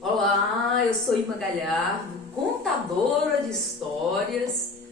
Olá, eu sou Irma Galhardo, contadora de histórias.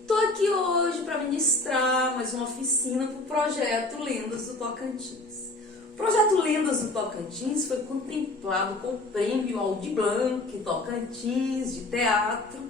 Estou aqui hoje para ministrar mais uma oficina para o projeto Lendas do Tocantins. O projeto Lendas do Tocantins foi contemplado com o prêmio Aldir Blanc Tocantins de teatro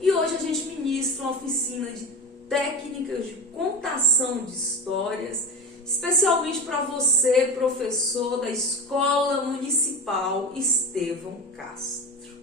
e hoje a gente ministra uma oficina de técnicas de contação de histórias, especialmente para você, professor da Escola Municipal Estevão Castro.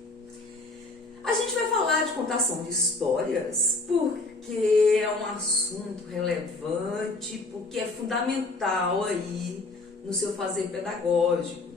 A gente vai falar de contação de histórias porque é um assunto relevante, porque é fundamental aí no seu fazer pedagógico.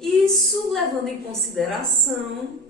Isso levando em consideração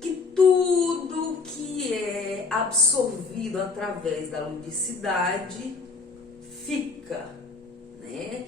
que tudo que é absorvido através da ludicidade fica, né?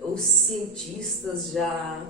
Os cientistas já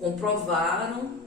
comprovaram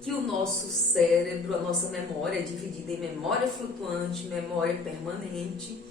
que o nosso cérebro, a nossa memória é dividida em memória flutuante, memória permanente,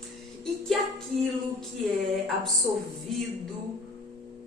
e que aquilo que é absorvido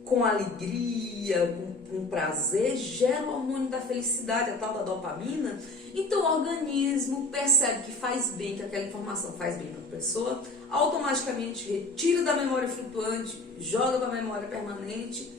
com alegria, com prazer, gera o hormônio da felicidade, a tal da dopamina. Então o organismo percebe que faz bem, que aquela informação faz bem para a pessoa, automaticamente retira da memória flutuante, joga para a memória permanente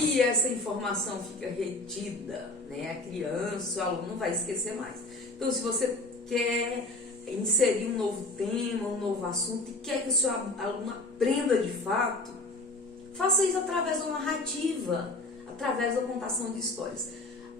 e essa informação fica retida, né? A criança, o aluno não vai esquecer mais. Então, se você quer inserir um novo tema, um novo assunto e quer que o seu aluno aprenda de fato, faça isso através da narrativa, através da contação de histórias.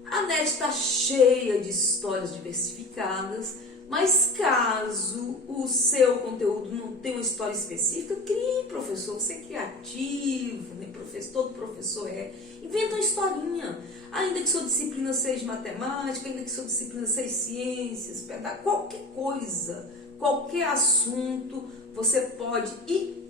A net está cheia de histórias diversificadas, mas caso o seu conteúdo não tenha uma história específica, crie, professor, você é criativo, né? Todo professor é. Inventa uma historinha, ainda que sua disciplina seja matemática, ainda que sua disciplina seja ciências, qualquer coisa, qualquer assunto, você pode e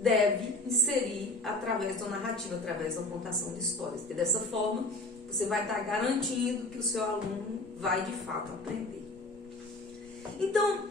deve inserir através da narrativa, através da contação de histórias, porque dessa forma você vai estar garantindo que o seu aluno vai de fato aprender. Então,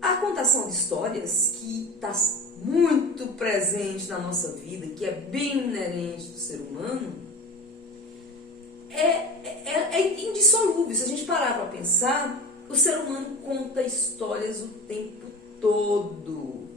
a contação de histórias, que está muito presente na nossa vida, que é bem inerente do ser humano, é indissolúvel. Se a gente parar para pensar, o ser humano conta histórias o tempo todo.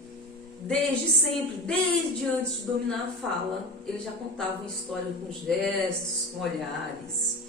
Desde sempre, desde antes de dominar a fala, ele já contava histórias com gestos, com olhares.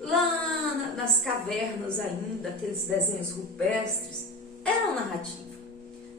Lá nas cavernas ainda, aqueles desenhos rupestres, era uma narrativa,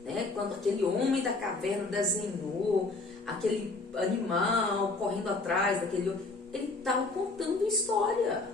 né? Quando aquele homem da caverna desenhou aquele animal correndo atrás daquele homem, ele estava contando história.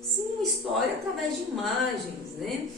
Sim, uma história através de imagens, né?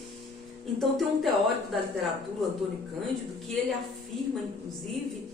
Então tem um teórico da literatura, Antônio Cândido, que ele afirma, inclusive,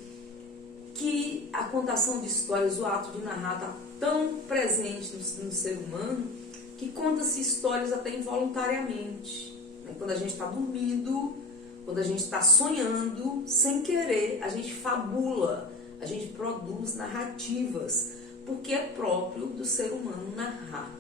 que a contação de histórias, o ato de narrar, está tão presente no ser humano que conta-se histórias até involuntariamente. Né? Quando a gente está dormindo, quando a gente está sonhando, sem querer, a gente fabula, a gente produz narrativas, porque é próprio do ser humano narrar.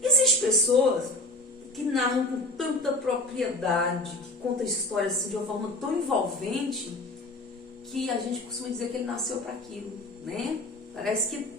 Existem pessoas que narram com tanta propriedade, que contam histórias assim, de uma forma tão envolvente, que a gente costuma dizer que ele nasceu para aquilo, né? Parece que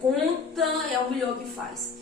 conta é o melhor que faz.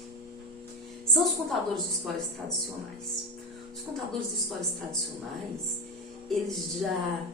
São os contadores de histórias tradicionais. Os contadores de histórias tradicionais, eles já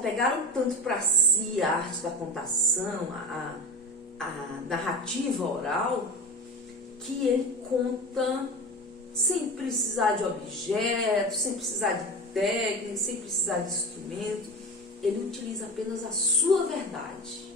pegaram tanto para si a arte da contação, a narrativa oral, que ele conta sem precisar de objetos, sem precisar de técnica, sem precisar de instrumento. Ele utiliza apenas a sua verdade.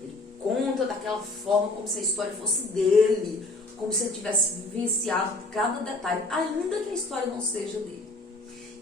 Ele conta daquela forma como se a história fosse dele, como se ele tivesse vivenciado cada detalhe, ainda que a história não seja dele.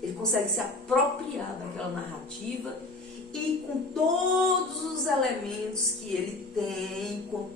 Ele consegue se apropriar daquela narrativa e com todos os elementos que ele tem, com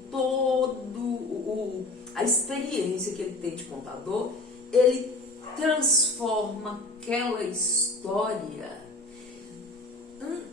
a experiência que ele tem de contador, ele transforma aquela história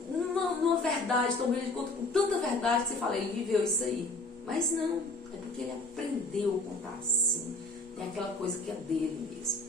numa verdade. Então ele conta com tanta verdade que você fala, ele viveu isso aí. Mas não, é porque ele aprendeu a contar assim. É aquela coisa que é dele mesmo.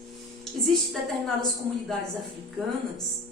Existem determinadas comunidades africanas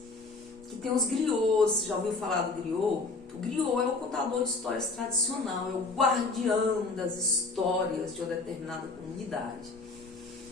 que tem os griots. Já ouviu falar do griot? O griot é o contador de histórias tradicional, é o guardião das histórias de uma determinada comunidade.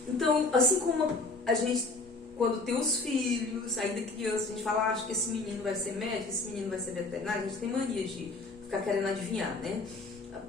Então, assim como a gente, quando tem os filhos, ainda criança, a gente fala, acho que esse menino vai ser médico, esse menino vai ser veterinário, a gente tem mania de ficar querendo adivinhar, né?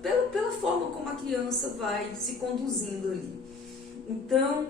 Pela forma como a criança vai se conduzindo ali. Então,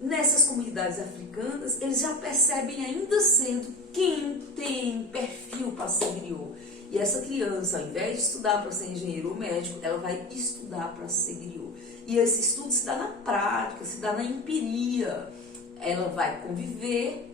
nessas comunidades africanas, eles já percebem ainda cedo quem tem perfil para ser griot. E essa criança, ao invés de estudar para ser engenheiro ou médico, ela vai estudar para ser griot. E esse estudo se dá na prática, se dá na empiria. Ela vai conviver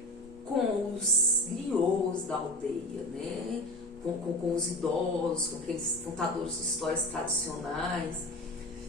com os griots da aldeia, né? Com os idosos, com aqueles contadores de histórias tradicionais.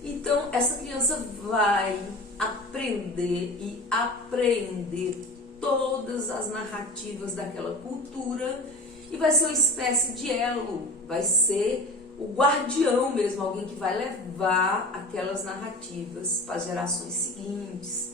Então, essa criança vai aprender e apreender todas as narrativas daquela cultura e vai ser uma espécie de elo, vai ser o guardião mesmo, alguém que vai levar aquelas narrativas para as gerações seguintes.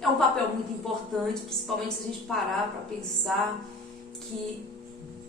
É um papel muito importante, principalmente se a gente parar para pensar que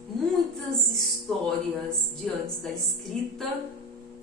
muitas histórias de antes da escrita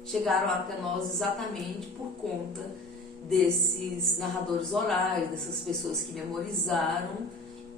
chegaram até nós exatamente por conta desses narradores orais, dessas pessoas que memorizaram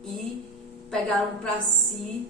e pegaram para si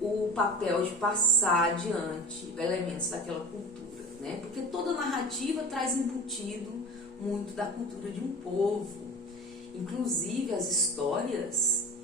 o papel de passar adiante elementos daquela cultura, né? Porque toda narrativa traz embutido muito da cultura de um povo. Inclusive as histórias,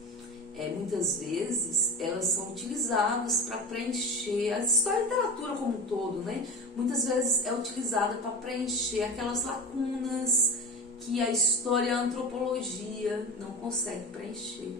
muitas vezes, elas são utilizadas para preencher, a história e a literatura como um todo, né? Muitas vezes é utilizada para preencher aquelas lacunas que a história e a antropologia não conseguem preencher,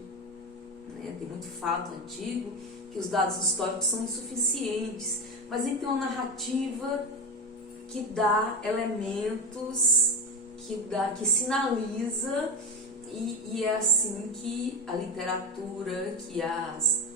né? Tem muito fato antigo que os dados históricos são insuficientes, mas ele tem uma narrativa que dá elementos, que sinaliza, e é assim que a literatura, que as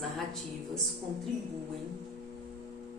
narrativas contribuem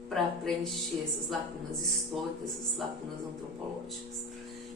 para preencher essas lacunas históricas, essas lacunas antropológicas.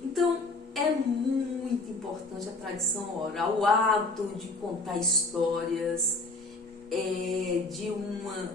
Então, é muito importante a tradição oral, o ato de contar histórias, é de uma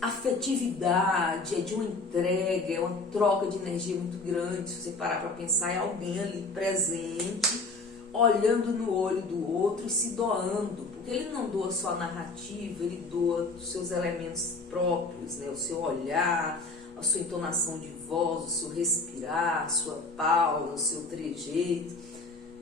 afetividade, é de uma entrega, é uma troca de energia muito grande. Se você parar para pensar, é alguém ali presente, olhando no olho do outro e se doando, porque ele não doa só a narrativa, ele doa os seus elementos próprios, né? O seu olhar, a sua entonação de voz, o seu respirar, a sua pausa, o seu trejeito,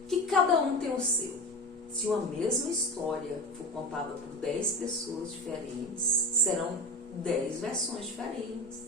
que cada um tem o seu. Se uma mesma história for contada por 10 pessoas diferentes, serão 10 versões diferentes,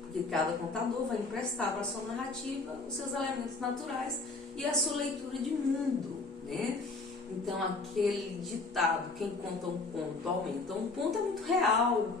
porque cada contador vai emprestar para a sua narrativa os seus elementos naturais e a sua leitura de mundo, né? Então, aquele ditado, quem conta um conto aumenta um ponto, é muito real.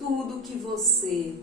Tudo que você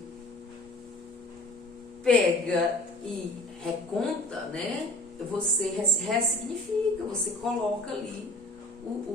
pega e reconta, né? Você ressignifica, você coloca ali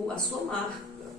a sua marca.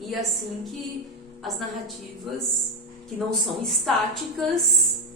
E assim que as narrativas, que não são estáticas,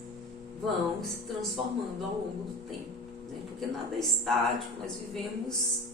vão se transformando ao longo do tempo, né? Porque nada é estático, nós vivemos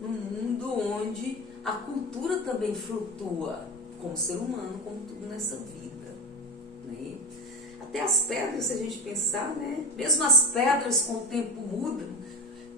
num mundo onde a cultura também flutua, como ser humano, como tudo nessa vida, né? Até as pedras, se a gente pensar, né? Mesmo as pedras com o tempo mudam,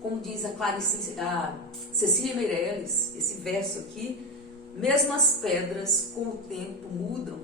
como diz a Cecília Meirelles, esse verso aqui, mesmo as pedras com o tempo mudam,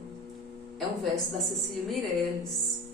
é um verso da Cecília Meirelles.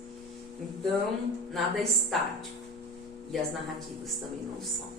Então, nada é estático, e as narrativas também não são.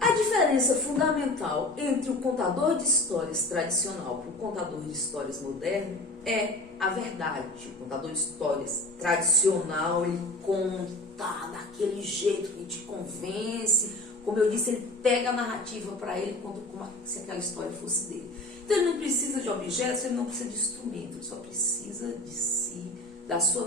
A diferença fundamental entre o contador de histórias tradicional e o contador de histórias moderno é a verdade. O contador de histórias tradicional, ele conta daquele jeito que te convence. Como eu disse, ele pega a narrativa para ele como se aquela história fosse dele. Então ele não precisa de objetos, ele não precisa de instrumento, ele só precisa de si, da sua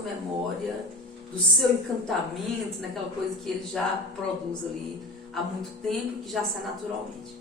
memória, do seu encantamento, naquela coisa que ele já produz ali há muito tempo, que já sai naturalmente.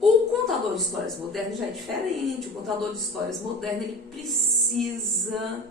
O contador de histórias moderno já é diferente. O contador de histórias moderno, ele precisa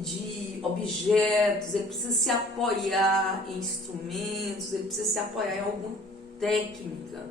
de objetos, ele precisa se apoiar em instrumentos, ele precisa se apoiar em alguma técnica,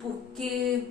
porque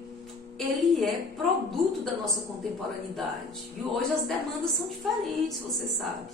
ele é produto da nossa contemporaneidade. E hoje as demandas são diferentes, você sabe.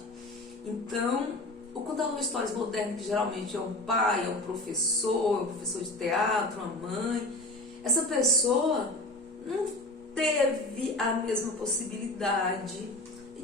Então, o contador de histórias moderno, que geralmente é um pai, é um professor de teatro, uma mãe, essa pessoa não teve a mesma possibilidade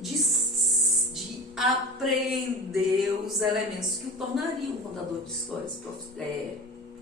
de aprender os elementos que o tornariam um contador de histórias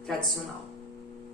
tradicional.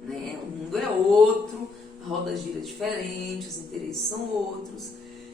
Né? O mundo é outro, a roda gira diferente, os interesses são outros.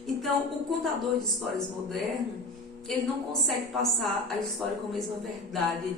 Então, o contador de histórias moderno, ele não consegue passar a história com a mesma verdade, ele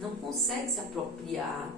não consegue se apropriar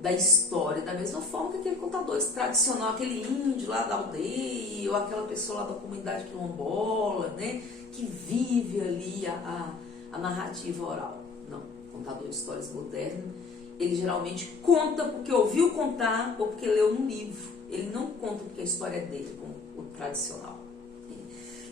da história da mesma forma que aquele contador tradicional, aquele índio lá da aldeia, ou aquela pessoa lá da comunidade quilombola, né, que vive ali a narrativa oral. Não, o contador de histórias moderno, ele geralmente conta porque ouviu contar ou porque leu num livro. Ele não conta porque a história é dele, como o tradicional.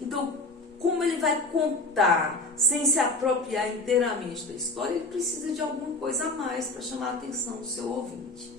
Então, como ele vai contar sem se apropriar inteiramente da história, ele precisa de alguma coisa a mais para chamar a atenção do seu ouvinte.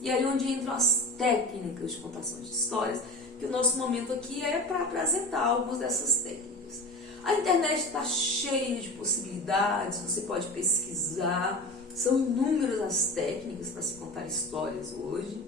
E aí onde entram as técnicas de contação de histórias, que o nosso momento aqui é para apresentar algumas dessas técnicas. A internet está cheia de possibilidades, você pode pesquisar, são inúmeras as técnicas para se contar histórias hoje.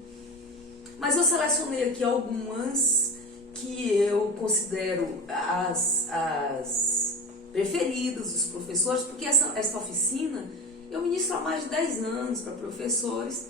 Mas eu selecionei aqui algumas que eu considero as preferidas dos professores, porque essa oficina eu ministro há mais de 10 anos para professores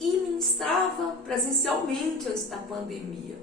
e ministrava presencialmente antes da pandemia.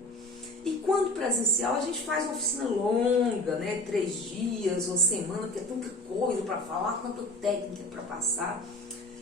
E quando presencial, a gente faz uma oficina longa, né, 3 dias ou semana, porque é tanta coisa para falar, tanta técnica para passar.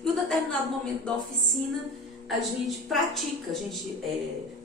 E em um determinado momento da oficina, a gente pratica, a gente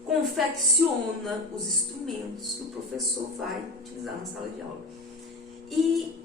confecciona os instrumentos que o professor vai utilizar na sala de aula. E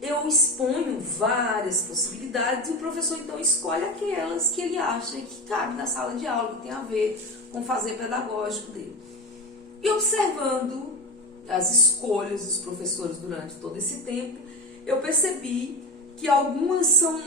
eu exponho várias possibilidades e o professor então escolhe aquelas que ele acha que cabe na sala de aula, que tem a ver com o fazer pedagógico dele. E observando as escolhas dos professores durante todo esse tempo, eu percebi que algumas são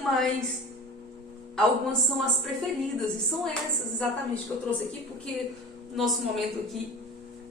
as preferidas, e são essas exatamente que eu trouxe aqui, porque o nosso momento aqui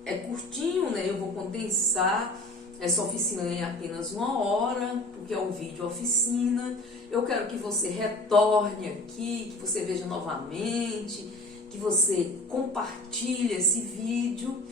é curtinho, né? Eu vou condensar essa oficina em apenas 1 hora, porque é um vídeo oficina. Eu quero que você retorne aqui, que você veja novamente, que você compartilhe esse vídeo.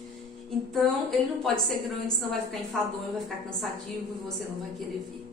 Então, ele não pode ser grande, senão vai ficar enfadonho, vai ficar cansativo e você não vai querer ver.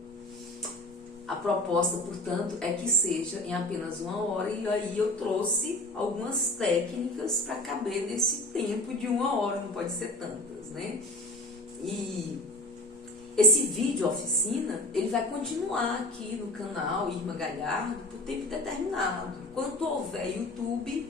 A proposta, portanto, é que seja em apenas 1 hora, e aí eu trouxe algumas técnicas para caber nesse tempo de 1 hora, não pode ser tantas, né? E esse vídeo oficina, ele vai continuar aqui no canal Irma Galhardo por tempo determinado. Enquanto houver YouTube,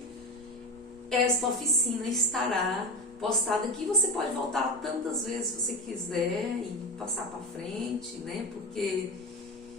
esta oficina estará postada aqui. Você pode voltar tantas vezes se você quiser e passar para frente, né? Porque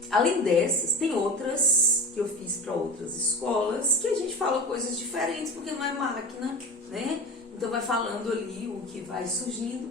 além dessas, tem outras que eu fiz para outras escolas, que a gente fala coisas diferentes, porque não é máquina, né? Então vai falando ali o que vai surgindo,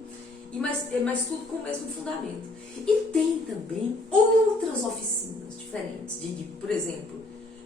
mas tudo com o mesmo fundamento. E tem também outras oficinas diferentes, por exemplo,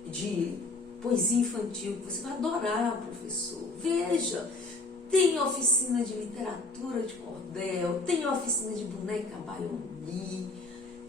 de poesia infantil, que você vai adorar, professor. Veja, tem oficina de literatura de cordel, tem oficina de boneca baioni,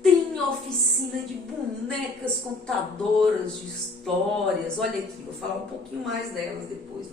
tem oficina de bonecas contadoras de histórias. Olha aqui, vou falar um pouquinho mais delas depois,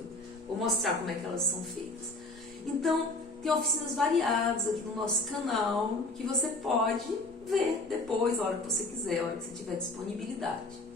vou mostrar como é que elas são feitas. Então, tem oficinas variadas aqui no nosso canal, que você pode ver depois, a hora que você quiser, a hora que você tiver disponibilidade.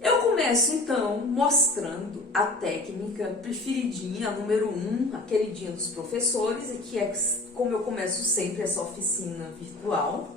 Eu começo então mostrando a técnica preferidinha, a número 1, a queridinha dos professores, e que é como eu começo sempre essa oficina virtual,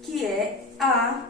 que é a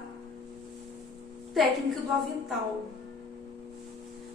técnica do avental.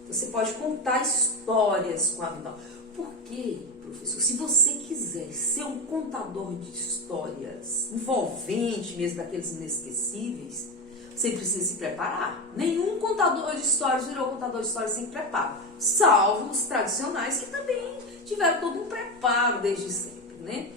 Você pode contar histórias com o avental. Por quê, professor? Se você quiser ser um contador de histórias envolvente mesmo, daqueles inesquecíveis, você precisa se preparar. Nenhum contador de histórias virou contador de histórias sem preparo, salvo os tradicionais, que também tiveram todo um preparo desde sempre, né?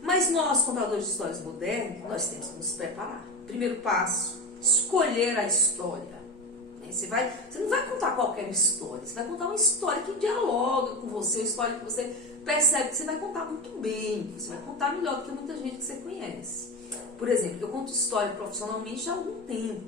Mas nós, contadores de histórias modernos, nós temos que nos preparar. Primeiro passo, escolher a história. Você não vai contar qualquer história, você vai contar uma história que dialoga com você, uma história que você percebe que você vai contar muito bem, que você vai contar melhor do que muita gente que você conhece. Por exemplo, eu conto história profissionalmente há algum tempo,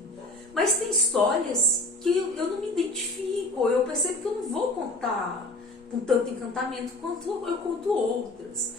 mas tem histórias que eu não me identifico, eu percebo que eu não vou contar com tanto encantamento quanto eu conto outras.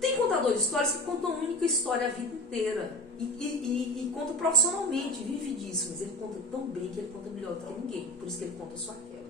Tem contador de histórias que contam uma única história a vida inteira e conta profissionalmente, vive disso, mas ele conta tão bem que ele conta melhor do que ninguém, por isso que ele conta só aquela.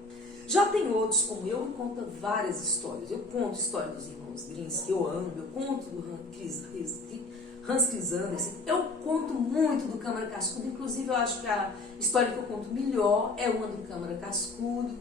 Já tem outros, como eu, que conta várias histórias. Eu conto a história dos irmãos Grimm, que eu amo, eu conto do Hans Christian Andersen, eu conto muito do Câmara Cascudo, inclusive eu acho que a história que eu conto melhor é uma do Câmara Cascudo,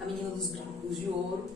A Menina dos Brincos de Ouro.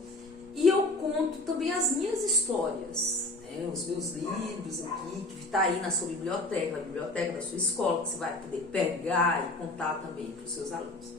E eu conto também as minhas histórias, né? Os meus livros aqui, que está aí na sua biblioteca, a biblioteca da sua escola, que você vai poder pegar e contar também para os seus alunos.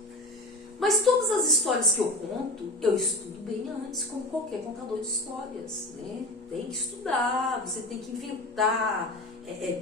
Mas todas as histórias que eu conto, eu estudo bem antes, como qualquer contador de histórias, né? Tem que estudar, você tem que inventar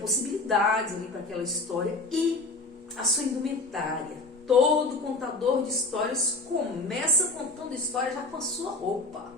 possibilidades ali para aquela história e a sua indumentária. Todo contador de histórias começa contando história já com a sua roupa.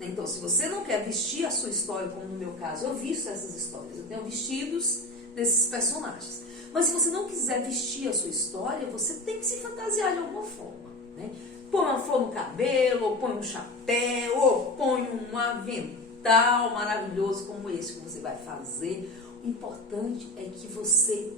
Então, se você não quer vestir a sua história, como no meu caso, eu visto essas histórias, eu tenho vestidos desses personagens. Mas se você não quiser vestir a sua história, você tem que se fantasiar de alguma forma, né? Põe uma flor no cabelo, ou põe um chapéu, ou põe um avental maravilhoso como esse que você vai fazer. O importante é que você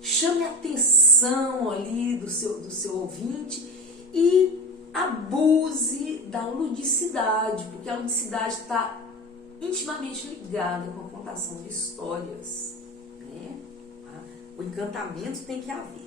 chame a atenção ali do seu ouvinte e abuse da ludicidade, porque a ludicidade está intimamente ligada com a contação de histórias, né? O encantamento tem que haver.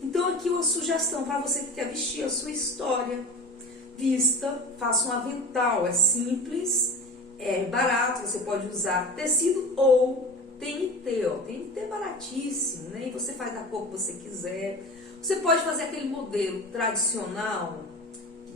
Então aqui uma sugestão para você que quer vestir a sua história: vista, faça um avental, é simples, é barato, você pode usar tecido ou TNT, ó, TNT é baratíssimo, né? E você faz da cor que você quiser. Você pode fazer aquele modelo tradicional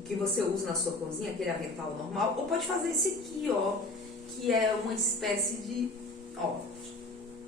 que você usa na sua cozinha, aquele avental normal, ou pode fazer esse aqui, ó, que é uma espécie de, ó,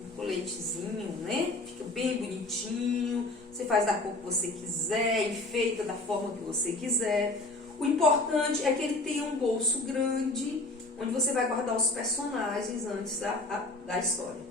um coletezinho, né? Fica bem bonitinho, você faz da cor que você quiser, enfeita da forma que você quiser. O importante é que ele tenha um bolso grande, onde você vai guardar os personagens antes da história.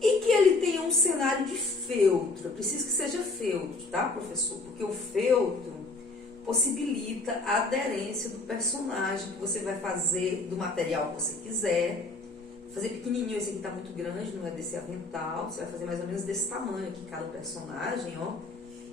E que ele tenha um cenário de feltro. Eu preciso que seja feltro, tá, professor? Porque o feltro possibilita a aderência do personagem que você vai fazer, do material que você quiser. Fazer pequenininho, esse aqui tá muito grande, não é desse avental. Você vai fazer mais ou menos desse tamanho aqui, cada personagem, ó.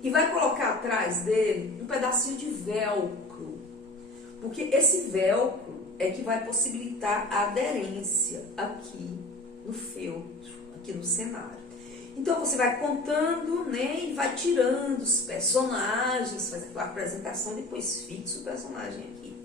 E vai colocar atrás dele um pedacinho de velcro. Porque esse velcro é que vai possibilitar a aderência aqui no feltro, aqui no cenário. Então você vai contando, né, e vai tirando os personagens, faz aquela apresentação, depois fixa o personagem aqui.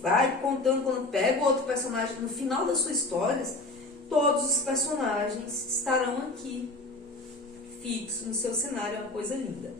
Vai contando, quando pega o outro personagem, no final das suas histórias, todos os personagens estarão aqui, fixos no seu cenário, é uma coisa linda.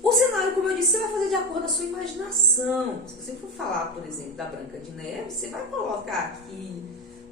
O cenário, como eu disse, você vai fazer de acordo com a sua imaginação. Se você for falar, por exemplo, da Branca de Neve, você vai colocar aqui,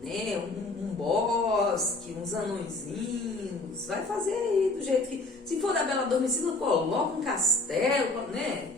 né, um bosque, uns anõezinhos, vai fazer aí do jeito que... Se for da Bela Adormecida, coloca um castelo, né?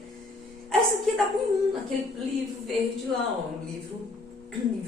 Essa aqui é da Buyum, aquele livro verde lá, ó, um livro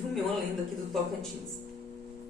meu, uma lenda aqui do Tocantins.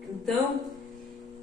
Então,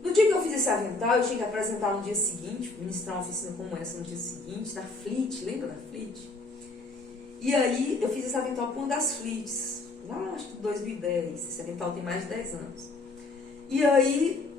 no dia que eu fiz esse avental, eu tinha que apresentar no dia seguinte, ministrar uma oficina como essa no dia seguinte, da Fleet, lembra da Fleet? E aí, eu fiz esse avental com uma das Fleets, lá acho que 2010, esse avental tem mais de 10 anos. E aí,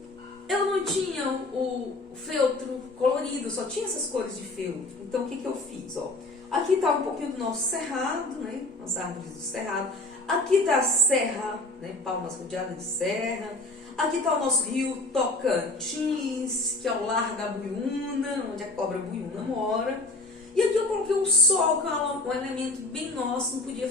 eu não tinha o feltro colorido, só tinha essas cores de feltro. Então, o que eu fiz? Ó, aqui está um pouquinho do nosso cerrado, né? As árvores do cerrado. Aqui está a serra, né? Palmas rodeadas de serra. Aqui está o nosso rio Tocantins, que é o lar da Buiúna, onde a cobra Buiúna mora. E aqui eu coloquei o sol, que é um elemento bem nosso, não podia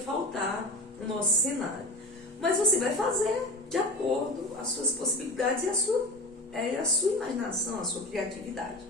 faltar no nosso cenário. Mas você vai fazer de acordo com as suas possibilidades e a sua imaginação, a sua criatividade.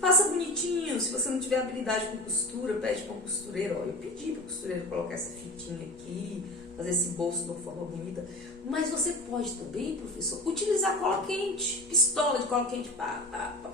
Faça bonitinho. Se você não tiver habilidade com costura, pede para um costureiro. Ó, eu pedi para o costureiro colocar essa fitinha aqui, fazer esse bolso de uma forma bonita. Mas você pode também, professor, utilizar cola quente, pistola de cola quente,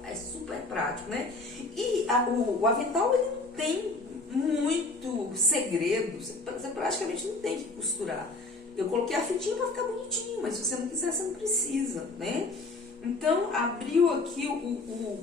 é super prático, né? E o avental, ele não tem muito segredo, você praticamente não tem que costurar. Eu coloquei a fitinha para ficar bonitinho, mas se você não quiser, você não precisa, né? Então, abriu aqui o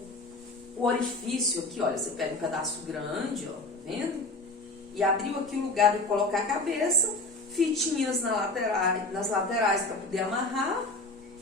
orifício aqui, olha, você pega um pedaço grande, ó, tá vendo? E abriu aqui o lugar de colocar a cabeça, fitinhas nas laterais para poder amarrar,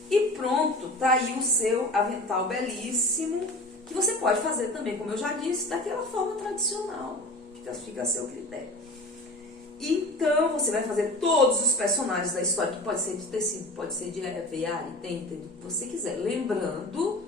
e pronto, tá aí o seu avental belíssimo, que você pode fazer também, como eu já disse, daquela forma tradicional, fica a seu critério. Então, você vai fazer todos os personagens da história, que pode ser de tecido, pode ser de veia, tenta, o que você quiser. Lembrando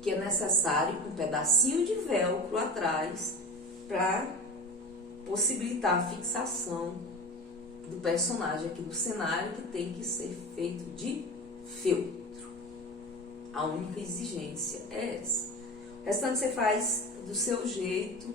que é necessário um pedacinho de velcro atrás para possibilitar a fixação do personagem aqui do cenário, que tem que ser feito de feltro. A única exigência é essa. O restante você faz do seu jeito.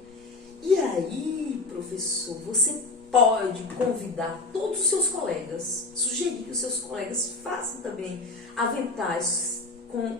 E aí, professor, você pode convidar todos os seus colegas, sugerir que os seus colegas façam também aventais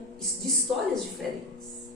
de histórias diferentes.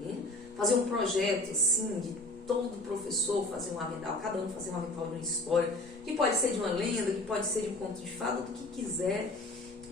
Né? Fazer um projeto assim, de todo professor fazer um avental, cada um fazer um avental de uma história, que pode ser de uma lenda, que pode ser de um conto de fada, do que quiser.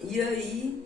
E aí,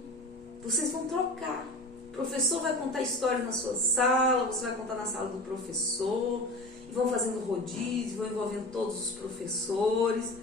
vocês vão trocar. O professor vai contar histórias na sua sala, você vai contar na sala do professor, e vão fazendo rodízio, vão envolvendo todos os professores,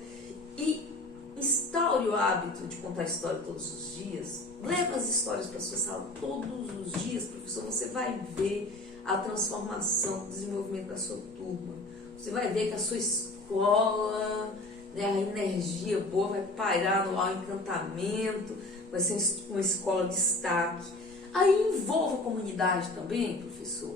e instaure o hábito de contar história todos os dias. Leva as histórias para a sua sala todos os dias, professor, você vai ver a transformação, o desenvolvimento da sua turma. Você vai ver que a sua escola, né, a energia boa vai pairar no ar, o encantamento, vai ser uma escola de destaque. Aí envolva a comunidade também, professor.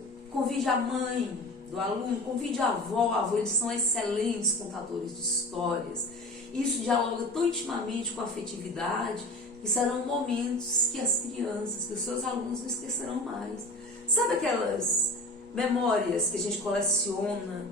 Convide a mãe do aluno, convide a avó, eles são excelentes contadores de histórias. Isso dialoga tão intimamente com a afetividade que serão momentos que as crianças, que os seus alunos não esquecerão mais. Sabe aquelas memórias que a gente coleciona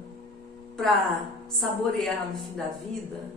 para saborear no fim da vida?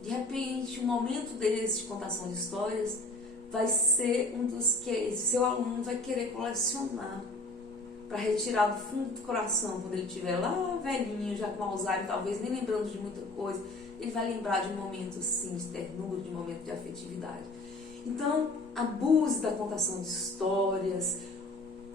De repente, um momento desse de contação de histórias vai ser um dos que seu aluno vai querer colecionar, para retirar do fundo do coração, quando ele estiver lá velhinho, já com Alzheimer, talvez nem lembrando de muita coisa, ele vai lembrar de um momento assim, de ternura, de um momento de afetividade. Então, abuse da contação de histórias,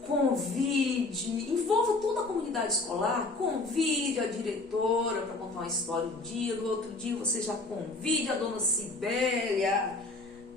convide, envolva toda a comunidade escolar, convide a diretora para contar uma história um dia, no outro dia você já convide a dona Sibélia,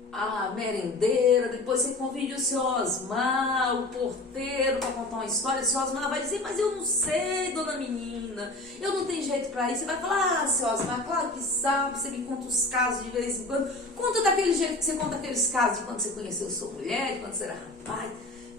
a merendeira, depois você convide o seu Osmar, o porteiro, para contar uma história. O seu Osmar vai dizer, mas eu não sei, dona menina, eu não tenho jeito para isso. Você vai falar, seu Osmar, claro que sabe, você me conta os casos de vez em quando. Conta daquele jeito que você conta aqueles casos de quando você conheceu sua mulher, de quando você era rapaz.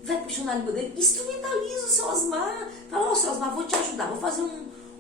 Vai puxando a língua dele, instrumentaliza o seu Osmar. Fala, seu Osmar, vou te ajudar, vou fazer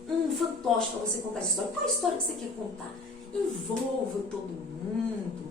um fantoche para você contar essa história. Qual é a história que você quer contar? Envolva todo mundo.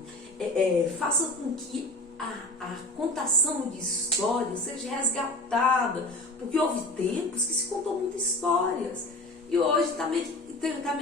Faça com que a contação de histórias seja resgatada, porque houve tempos que se contou muitas histórias e hoje está meio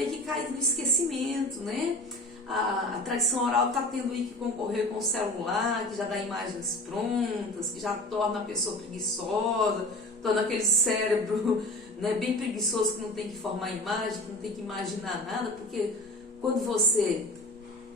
que caído no esquecimento, né? A tradição oral está tendo aí que concorrer com o celular, que já dá imagens prontas, que já torna a pessoa preguiçosa, torna aquele cérebro, né, bem preguiçoso, que não tem que formar imagem, que não tem que imaginar nada, porque quando você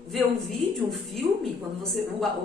vê um vídeo, um filme, quando o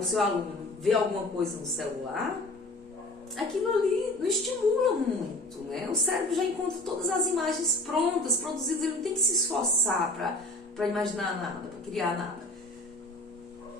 seu aluno vê alguma coisa no celular, aquilo ali não estimula muito, né? O cérebro já encontra todas as imagens prontas, produzidas, ele não tem que se esforçar para imaginar nada, para criar nada.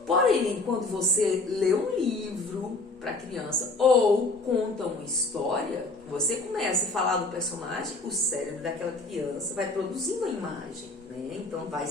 Porém, quando você lê um livro para criança ou conta uma história, você começa a falar do personagem, o cérebro daquela criança vai produzindo a imagem, né? Então vai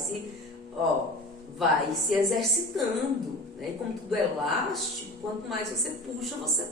se exercitando, né? Como tudo é elástico, quanto mais você puxa, você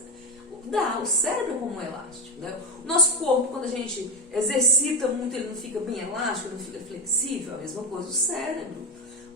dá. O cérebro é como um elástico, né? O nosso corpo, quando a gente exercita muito, ele não fica bem elástico, ele não fica flexível. A mesma coisa o cérebro.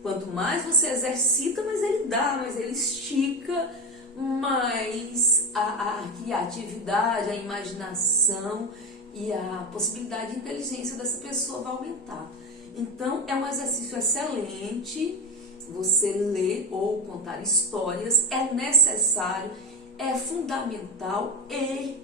Quanto mais você exercita, mais ele dá, mais ele estica, mais a criatividade, a imaginação e a possibilidade de inteligência dessa pessoa vai aumentar. Então, é um exercício excelente você ler ou contar histórias, é necessário, é fundamental e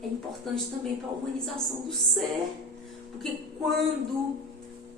é importante também para a humanização do ser. Porque quando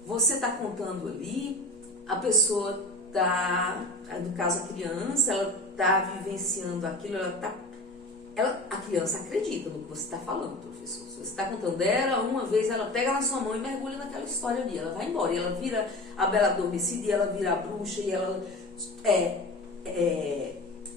você está contando ali, a pessoa está, no caso a criança, ela está vivenciando aquilo, a criança acredita no que você está falando, professor. Se você está contando dela, uma vez ela pega na sua mão e mergulha naquela história ali, ela vai embora, e ela vira a bela adormecida, e ela vira a bruxa, e ela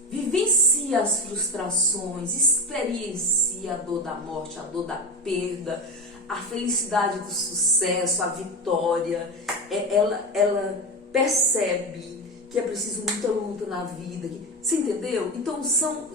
vivencia as frustrações, experiencia a dor da morte, a dor da perda, a felicidade do sucesso, a vitória. Ela percebe que é preciso muita luta na vida. Você entendeu? Então são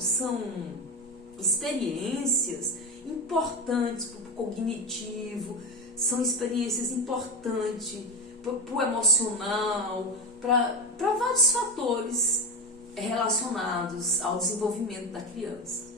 experiências importantes para o cognitivo, são experiências importantes para o emocional, para vários fatores relacionados ao desenvolvimento da criança.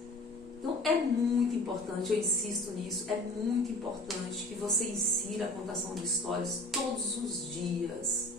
Então é muito importante, eu insisto nisso, é muito importante que você insira a contação de histórias todos os dias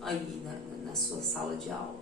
aí na sua sala de aula.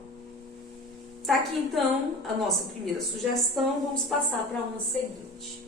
Tá aqui então a nossa primeira sugestão, vamos passar para uma seguinte.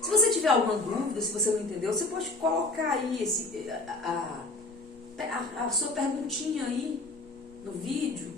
Se você tiver alguma dúvida, se você não entendeu, você pode colocar aí a sua perguntinha aí no vídeo,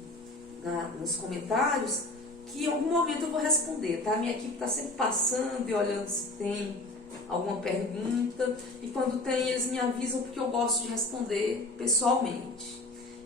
nos comentários, que em algum momento eu vou responder, tá? Minha equipe está sempre passando e olhando se tem alguma pergunta, e quando tem eles me avisam, porque eu gosto de responder pessoalmente.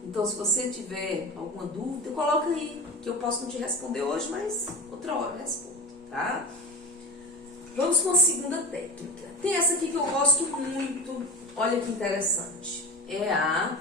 Então, se você tiver alguma dúvida, coloca aí, que eu posso não te responder hoje, mas outra hora eu respondo, tá? Vamos com a segunda técnica. Tem essa aqui que eu gosto muito, olha que interessante. É a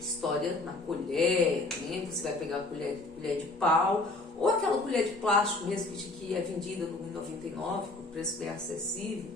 história na colher, né? Você vai pegar a colher de pau, ou aquela colher de plástico mesmo que é vendida no R$1,99, com preço bem acessível,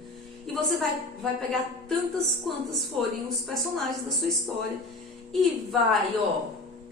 e você vai pegar tantas quantas forem os personagens da sua história e vai,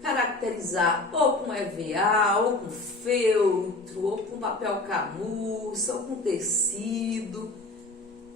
caracterizar ou com EVA, ou com feltro, ou com papel camurça, ou com tecido,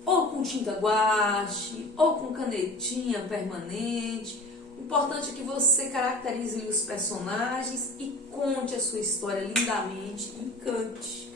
ou com tinta guache, ou com canetinha permanente. O importante é que você caracterize os personagens e conte a sua história lindamente, encante.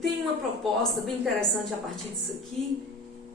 Tem uma proposta bem interessante a partir disso aqui,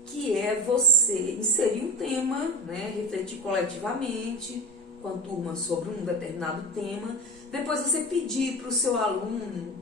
que é você inserir um tema, né, refletir coletivamente com a turma sobre um determinado tema, depois você pedir para o seu aluno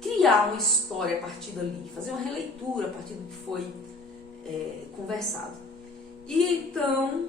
criar uma história a partir dali, fazer uma releitura a partir do que foi conversado. E então,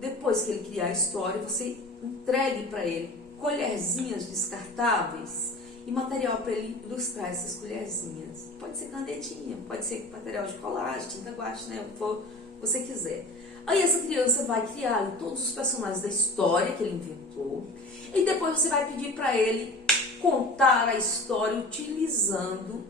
depois que ele criar a história, você entregue para ele colherzinhas descartáveis e material para ele ilustrar essas colherzinhas. Pode ser canetinha, pode ser material de colagem, tinta guache, né? O que você quiser. Aí essa criança vai criar todos os personagens da história que ele inventou, e depois você vai pedir para ele contar a história utilizando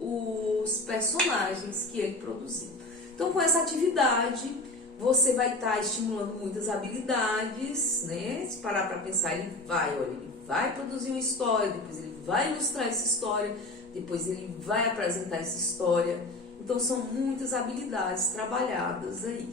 os personagens que ele produziu. Então, com essa atividade, você vai estar estimulando muitas habilidades, né? Se parar para pensar, ele vai produzir uma história, depois ele vai ilustrar essa história, depois ele vai apresentar essa história. Então, são muitas habilidades trabalhadas aí,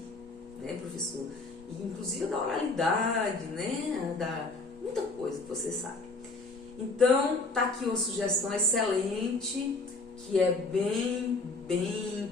né, professor? E, inclusive, da oralidade, né? Muita coisa que você sabe. Então, tá aqui uma sugestão excelente, que é bem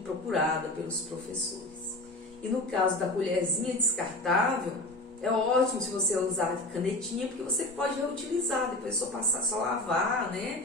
procurada pelos professores. E no caso da colherzinha descartável, é ótimo se você usar canetinha, porque você pode reutilizar, depois só lavar, né?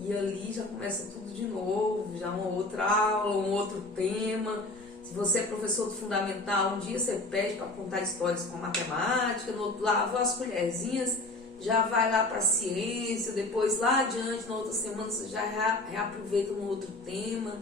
E ali já começa tudo de novo, já uma outra aula, um outro tema. Se você é professor do fundamental, um dia você pede para contar histórias com matemática, no outro lava as colherzinhas, já vai lá para a ciência, depois lá adiante, na outra semana, você já reaproveita um outro tema.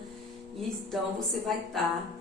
E então você vai estar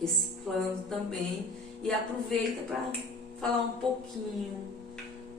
reciclando também e aproveita para falar um pouquinho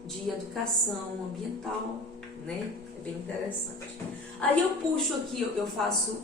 de educação ambiental, né? É bem interessante. Aí eu puxo aqui, eu faço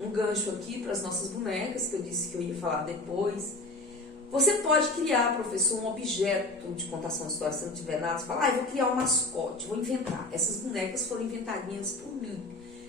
um gancho aqui para as nossas bonecas, que eu disse que eu ia falar depois. Você pode criar, professor, um objeto de contação de história, se não tiver nada, você fala, eu vou criar um mascote, vou inventar. Essas bonecas foram inventadinhas por mim.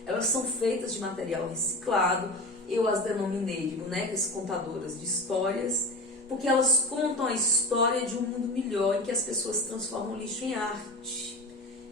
Elas são feitas de material reciclado. Eu as denominei de bonecas contadoras de histórias, porque elas contam a história de um mundo melhor em que as pessoas transformam lixo em arte.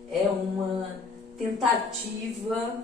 É uma tentativa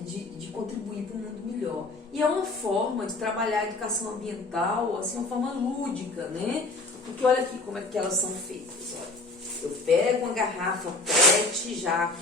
de contribuir para um mundo melhor. E é uma forma de trabalhar a educação ambiental, assim, uma forma lúdica, né? Porque olha aqui como é que elas são feitas. Olha. Eu pego uma garrafa PET que já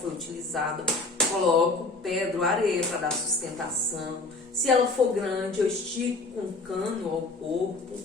foi utilizada, coloco pedra ou areia para dar sustentação. Se ela for grande, eu estico com cano ao corpo.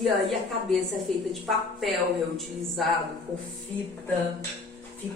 E aí a cabeça é feita de papel reutilizado, com fita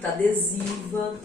adesiva.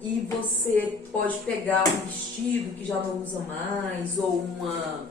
E você pode pegar um vestido que já não usa mais, ou uma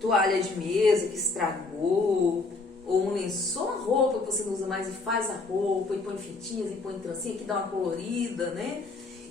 toalha de mesa que estragou, ou um lençol, uma roupa que você não usa mais e faz a roupa, e põe fitinhas, e põe trancinha, que dá uma colorida, né?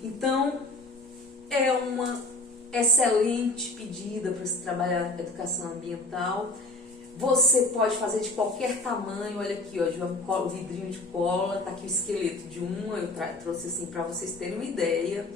Então, é uma excelente pedida para se trabalhar a educação ambiental. Você pode fazer de qualquer tamanho. Olha aqui, ó, o vidrinho de cola, tá aqui o esqueleto de uma, eu trouxe assim para vocês terem uma ideia.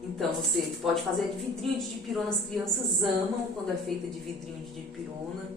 Então, você pode fazer de vidrinho de dipirona, as crianças amam quando é feita de vidrinho de dipirona,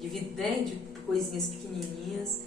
de coisinhas pequenininhas,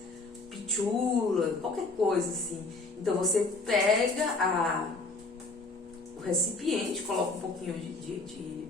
pitula, qualquer coisa assim. Então, você pega o recipiente, coloca um pouquinho de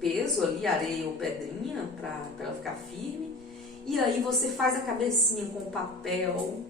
peso ali, areia ou pedrinha, para ela ficar firme. E aí você faz a cabecinha com papel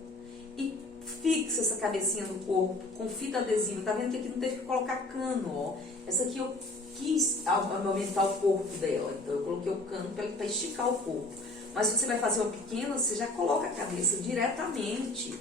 e fixa essa cabecinha no corpo com fita adesiva. Tá vendo que aqui não teve que colocar cano, ó. Essa aqui eu quis aumentar o corpo dela, então eu coloquei o cano para esticar o corpo. Mas se você vai fazer uma pequena, você já coloca a cabeça diretamente,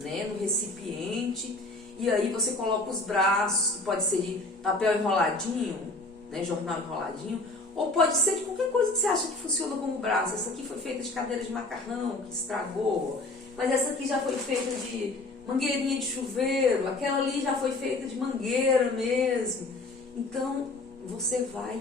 né, no recipiente. E aí você coloca os braços, que pode ser de papel enroladinho, né, jornal enroladinho, ou pode ser de qualquer coisa que você acha que funciona como braço. Essa aqui foi feita de cadeira de macarrão, que estragou. Mas essa aqui já foi feita de mangueirinha de chuveiro. Aquela ali já foi feita de mangueira mesmo. Então, você vai...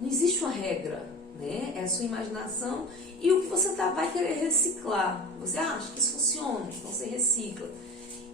Não existe uma regra, né? É a sua imaginação e o que você vai querer reciclar. Você acha que isso funciona, então você recicla.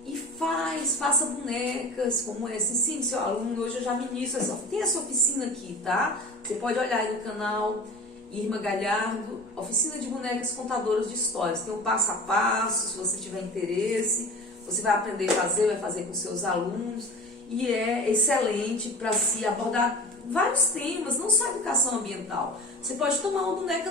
E faça bonecas como essa, ensine seu aluno. Hoje eu já ministro, tem essa oficina aqui, tá? Você pode olhar aí no canal Irma Galhardo, oficina de bonecas contadoras de histórias. Tem o passo a passo, se você tiver interesse, você vai aprender a fazer, vai fazer com seus alunos. E é excelente para se abordar vários temas, não só educação ambiental. Você pode tomar uma boneca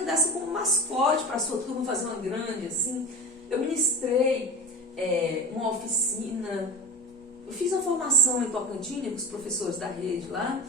dessa como mascote para a sua turma fazer uma grande, assim. Eu ministrei uma oficina, eu fiz uma formação em Tocantins com os professores da rede lá,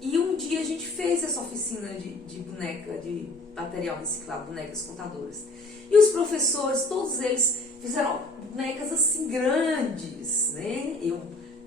e um dia a gente fez essa oficina de boneca, de material reciclado, bonecas contadoras. E os professores, todos eles fizeram bonecas assim grandes, né? Eu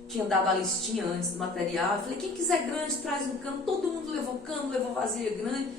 tinha dado a listinha antes do material, eu falei, quem quiser grande, traz no cano. Todo mundo levou cano, levou vasilha grande,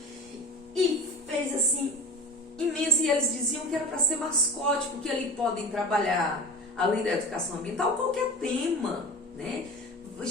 e fez assim, imenso, e eles diziam que era para ser mascote, porque ali podem trabalhar, além da educação ambiental, qualquer tema, né?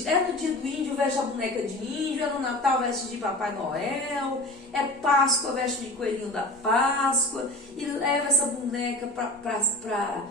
É no dia do índio, veste a boneca de índio, é no Natal, veste de Papai Noel, é Páscoa, veste de coelhinho da Páscoa, e leva essa boneca para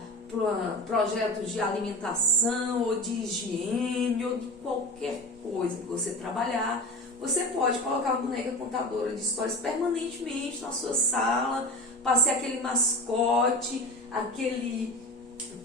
projeto de alimentação, ou de higiene, ou de qualquer coisa que você trabalhar. Você pode colocar uma boneca contadora de histórias permanentemente na sua sala, para ser aquele mascote, aquele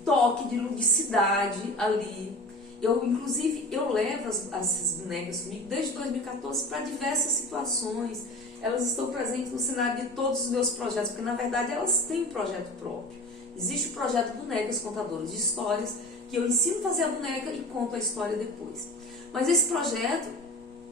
toque de ludicidade ali. Inclusive, eu levo essas bonecas comigo desde 2014 para diversas situações. Elas estão presentes no cenário de todos os meus projetos, porque na verdade elas têm um projeto próprio. Existe o projeto Bonecas Contadoras de Histórias, que eu ensino a fazer a boneca e conto a história depois. Mas esse projeto,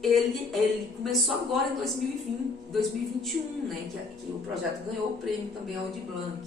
ele começou agora em 2021, né, que o projeto ganhou o prêmio também Aldir Blanc.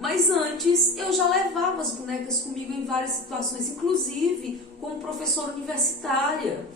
Mas antes eu já levava as bonecas comigo em várias situações, inclusive como professora universitária.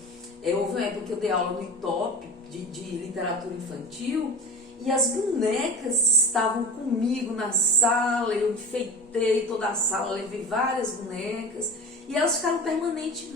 Houve uma época que eu dei aula no ITOP de literatura infantil, e as bonecas estavam comigo na sala. Eu enfeitei toda a sala, levei várias bonecas, e elas ficaram permanentemente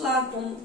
lá com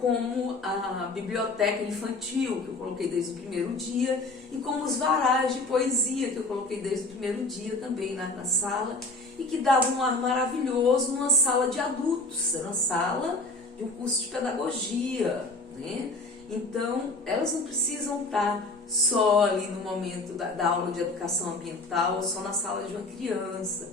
como a biblioteca infantil, que eu coloquei desde o primeiro dia, e como os varais de poesia, que eu coloquei desde o primeiro dia também na sala, e que dava um ar maravilhoso numa sala de adultos, era uma sala de um curso de pedagogia, né? Então, elas não precisam estar só ali no momento da aula de educação ambiental, ou só na sala de uma criança.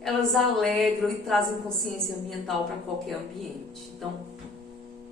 Elas alegram e trazem consciência ambiental para qualquer ambiente. Então,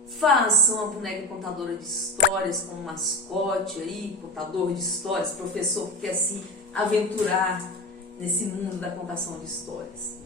façam a boneca contadora de histórias como mascote aí, contador de histórias, professor que quer se aventurar nesse mundo da contação de histórias.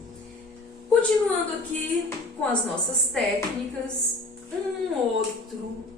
Continuando aqui com as nossas técnicas,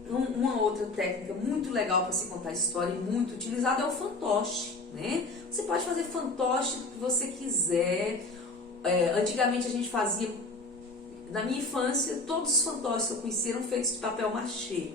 uma outra técnica muito legal para se contar história e muito utilizada é o fantoche, né? Você pode fazer fantoche do que você quiser. Antigamente a gente fazia, na minha infância, todos os fantoches que eu conhecia eram feitos de papel machê.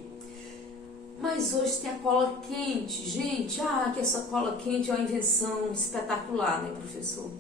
Mas hoje tem a cola quente. Gente, que essa cola quente é uma invenção espetacular, né, professor?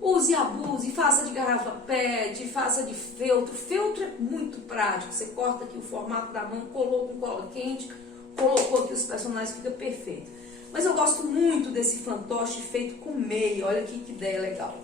Use e abuse, faça de garrafa PET, faça de feltro. Feltro é muito prático. Você corta aqui o formato da mão, colou com cola quente, colocou aqui os personagens, fica perfeito. Mas eu gosto muito desse fantoche feito com meia. Olha aqui que ideia legal.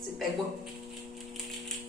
Você pega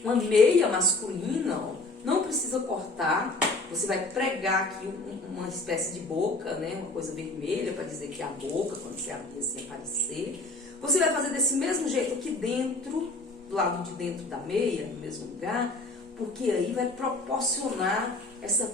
uma meia masculina, ó, não precisa cortar. Você vai pregar aqui uma espécie de boca, né, uma coisa vermelha para dizer que é a boca, quando você abrir assim aparecer. Você vai fazer desse mesmo jeito aqui dentro, do lado de dentro da meia, no mesmo lugar, porque aí vai proporcionar essa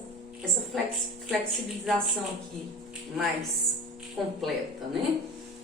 flexibilização aqui mais completa, né?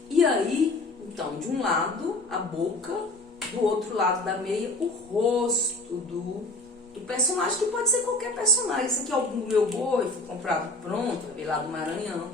E aí, então, de um lado a boca, do outro lado da meia o rosto do personagem, que pode ser qualquer personagem. Esse aqui é o meu boi, foi comprado pronto, veio lá do Maranhão.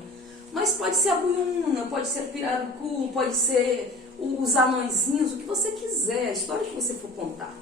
Mas pode ser a buiuna, pode ser a pirarucu, pode ser os anõezinhos, o que você quiser, a história que você for contar.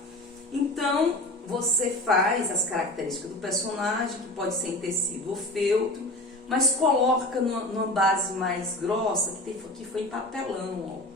Então, você faz as características do personagem, que pode ser em tecido ou feltro, mas coloca numa base mais grossa, que foi em papelão, ó.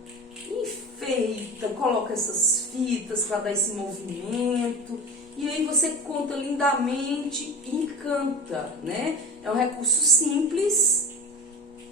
Enfeita, coloca essas fitas para dar esse movimento, e aí você conta lindamente e encanta, né? É um recurso simples,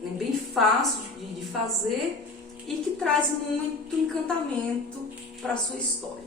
bem fácil de fazer e que traz muito encantamento para a sua história.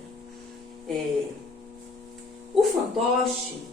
O fantoche,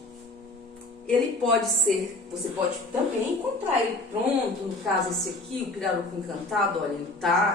ele pode ser, você pode também encontrar ele pronto. No caso esse aqui, o pirarucu encantado, olha,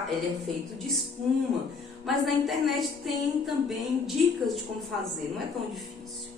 ele é feito de espuma, mas na internet tem também dicas de como fazer, não é tão difícil.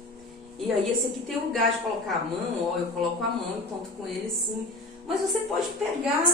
E aí esse aqui tem lugar de colocar a mão, ó, eu coloco a mão e conto com ele sim. Mas você pode pegar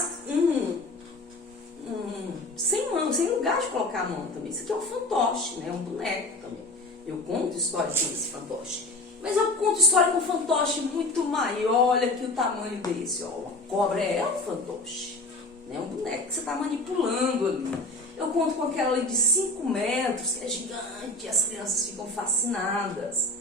sem lugar de colocar a mão também. Isso aqui é um fantoche, né? Um boneco também. Eu conto história sem esse fantoche. Mas eu conto história com um fantoche muito maior. Olha aqui o tamanho desse, ó. Uma cobra é um fantoche, né? Um boneco que você está manipulando ali. Eu conto com aquela ali de 5 metros, que é gigante, e as crianças ficam fascinadas.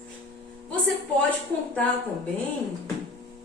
Você pode contar também,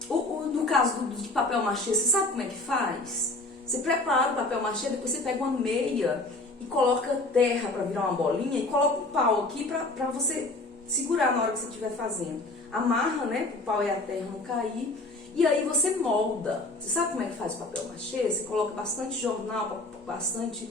no caso de papel machê, você sabe como é que faz? Você prepara o papel machê, depois você pega uma meia e coloca terra para virar uma bolinha e coloca um pau aqui para você segurar na hora que você estiver fazendo. Amarra, né, o pau e a terra não cair, e aí você molda. Você sabe como é que faz o papel machê? Você coloca bastante jornal, bastante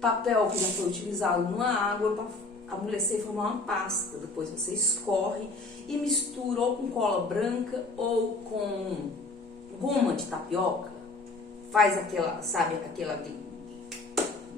papel que já foi utilizado numa água para amolecer e formar uma pasta. Depois você escorre e mistura ou com cola branca ou com goma de tapioca. Faz aquela, sabe, aquela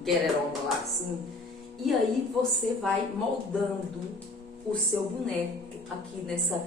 guereroba lá assim. E aí você vai moldando o seu boneco aqui nessa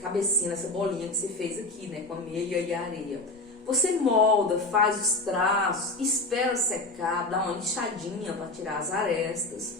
cabecinha, nessa bolinha que você fez aqui, né, com a meia e a areia. Você molda, faz os traços, espera secar, dá uma lixadinha para tirar as arestas.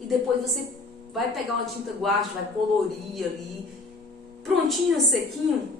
E depois você vai pegar uma tinta guache, vai colorir ali. Prontinho, sequinho.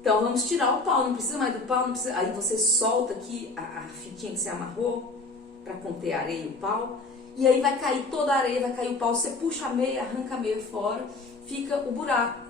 Então vamos tirar o pau, não precisa mais do pau, não precisa. Aí você solta aqui a fitinha que você amarrou para conter a areia e o pau. E aí vai cair toda a areia, vai cair o pau. Você puxa a meia, arranca a meia fora, fica o buraco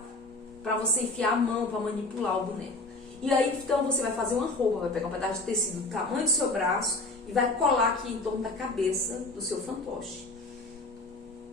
para você enfiar a mão para manipular o boneco. E aí então você vai fazer uma roupa, vai pegar um pedaço de tecido do tamanho do seu braço e vai colar aqui em torno da cabeça do seu fantoche.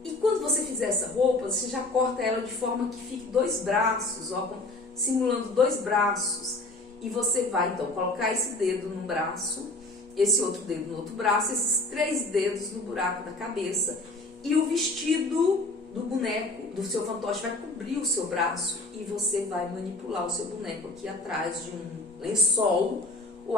E quando você fizer essa roupa, você já corta ela de forma que fique 2 braços, ó, simulando 2 braços. E você vai, então, colocar esse dedo num braço, esse outro dedo no outro braço, esses 3 dedos no buraco da cabeça. E o vestido do boneco, do seu fantoche, vai cobrir o seu braço. E você vai manipular o seu boneco aqui atrás de um lençol ou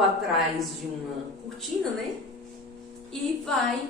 atrás de uma cortina, né? E vai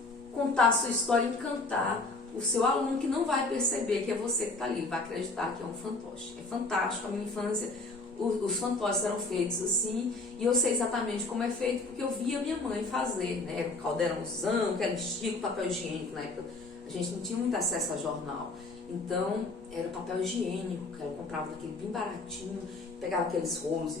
contar a sua história, encantar o seu aluno, que não vai perceber que é você que está ali, vai acreditar que é um fantoche. É fantástico. A minha infância, os fantoches eram feitos assim, e eu sei exatamente como é feito, porque eu via minha mãe fazer, né? Era um caldeirãozão, que ela estica o papel higiênico. Na época a gente não tinha muito acesso a jornal, então era papel higiênico, que ela comprava daquele bem baratinho, pegava aqueles rolos e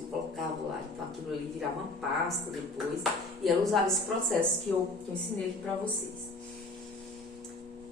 colocava lá, então aquilo ali virava uma pasta depois, e ela usava esse processo que eu ensinei aqui para vocês.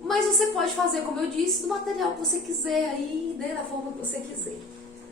Mas você pode fazer, como eu disse, do material que você quiser aí, né, da forma que você quiser.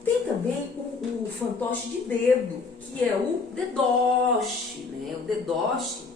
Tem também o fantoche de dedo, que é o dedoche, né? O dedoche,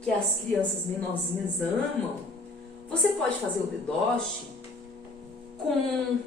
que as crianças menorzinhas amam. Você pode fazer o dedoche com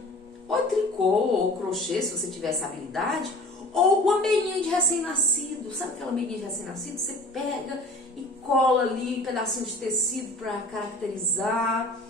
ou tricô ou crochê, se você tiver essa habilidade, ou uma meinha de recém-nascido. Sabe aquela meinha de recém-nascido? Você pega e cola ali um pedacinho de tecido para caracterizar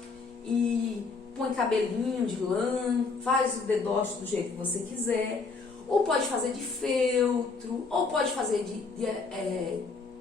e põe cabelinho de lã, faz o dedoche do jeito que você quiser. Ou pode fazer de feltro, ou pode fazer de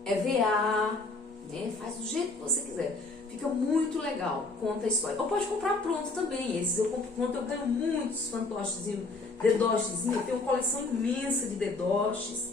EVA, né? Faz do jeito que você quiser. Fica muito legal, conta a história. Ou pode comprar pronto também. Esses eu compro pronto, eu ganho muitos fantochezinhos, dedochezinhos. Eu tenho uma coleção imensa de dedoches.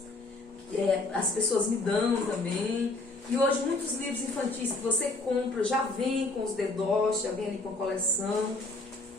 As pessoas me dão também. E hoje muitos livros infantis que você compra já vem com os dedoches, já vem ali com a coleção.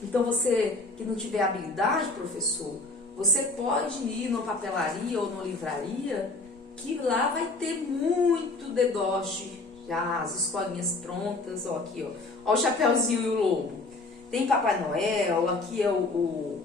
Então você que não tiver habilidade, professor, você pode ir numa papelaria ou numa livraria, que lá vai ter muito dedoche. Já as historinhas prontas, ó, aqui, ó o Chapeuzinho e o Lobo. Tem Papai Noel, aqui é o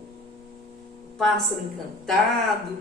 Pássaro Encantado,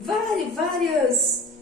várias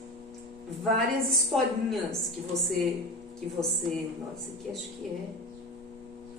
historinhas que você, nossa, aqui acho que é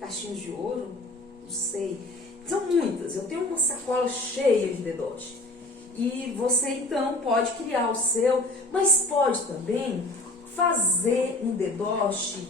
Caixinhos de Ouro, não sei. São muitas, eu tenho uma sacola cheia de dedoche. E você então pode criar o seu, mas pode também fazer um dedoche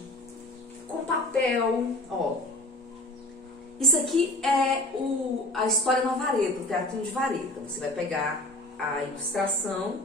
com papel, ó. Isso aqui é a história na vareta, o teatrinho de vareta. Você vai pegar a ilustração,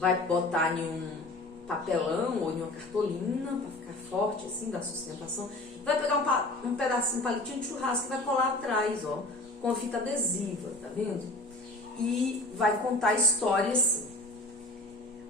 vai botar em um papelão ou em uma cartolina, para ficar forte assim, da sustentação. Vai pegar um pedacinho, um palitinho de churrasco e vai colar atrás, ó, com a fita adesiva, tá vendo? E vai contar a história assim.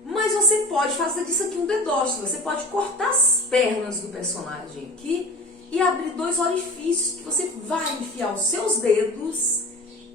Mas você pode fazer disso aqui um dedoche. Você pode cortar as pernas do personagem aqui e abrir 2 orifícios que você vai enfiar os seus dedos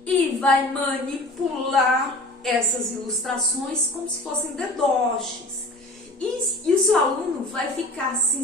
e vai manipular essas ilustrações como se fossem dedoches. E o seu aluno vai ficar assim,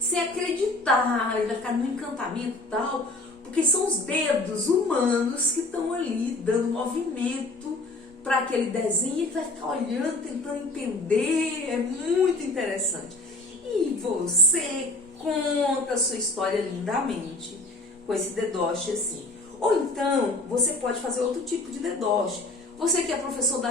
sem acreditar, ele vai ficar no encantamento e tal, porque são os dedos humanos que estão ali dando movimento para aquele desenho, ele vai ficar olhando, tentando entender, é muito interessante. E você conta a sua história lindamente com esse dedoche assim. Ou então, você pode fazer outro tipo de dedoche. Você que é professor da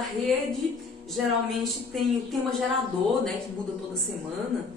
rede, geralmente tem o tema gerador, né, que muda toda semana.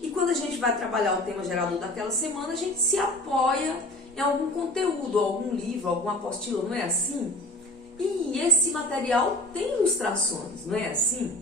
E quando a gente vai trabalhar o tema gerador daquela semana, a gente se apoia em algum conteúdo, algum livro, alguma apostila, não é assim? E esse material tem ilustrações, não é assim?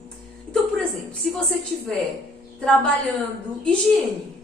Então, por exemplo, se você estiver trabalhando higiene,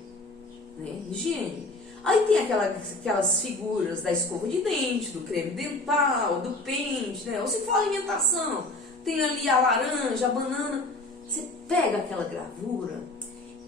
né? Higiene. Aí tem aquelas figuras da escova de dente, do creme dental, do pente, né? Ou se for alimentação, tem ali a laranja, a banana. Você pega aquela gravura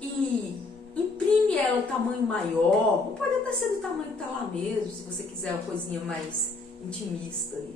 e imprime ela o tamanho maior, ou pode até ser do tamanho que está lá mesmo, se você quiser uma coisinha mais intimista ali.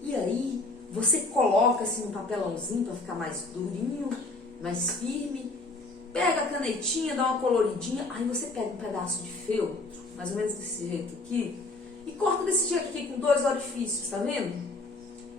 E aí você coloca assim no papelãozinho para ficar mais durinho, mais firme. Pega a canetinha, dá uma coloridinha, aí você pega um pedaço de feltro, mais ou menos desse jeito aqui, e corta desse jeito aqui com 2 orifícios, tá vendo?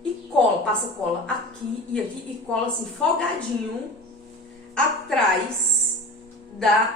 E cola, passa cola aqui e cola assim folgadinho atrás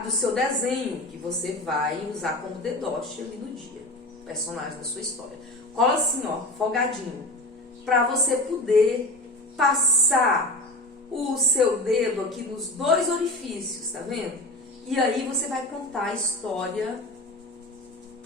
do seu desenho, que você vai usar como dedoche ali no dia, personagem da sua história. Cola assim, ó, folgadinho, para você poder passar o seu dedo aqui nos 2 orifícios, tá vendo? E aí você vai contar a história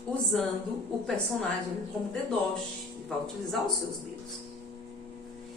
usando o personagem como dedoche, vai utilizar os seus dedos.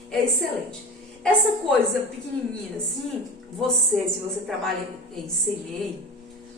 É excelente. Essa coisa pequenininha assim, se você trabalha em CMEI,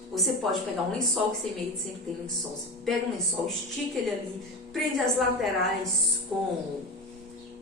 você pode pegar um lençol, que CMEI sempre tem lençol. Você pega um lençol, estica ele ali, prende as laterais com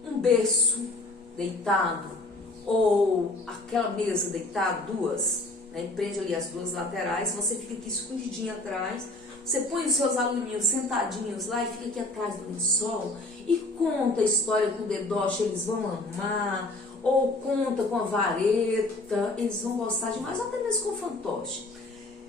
um berço deitado, ou aquela mesa deitada, 2, né? Prende ali as 2 laterais, você fica aqui escondidinho atrás, você põe os seus aluninhos sentadinhos lá e fica aqui atrás do lençol e conta a história com o dedoche, eles vão amar, ou conta com a vareta, eles vão gostar demais, ou até mesmo com o fantoche.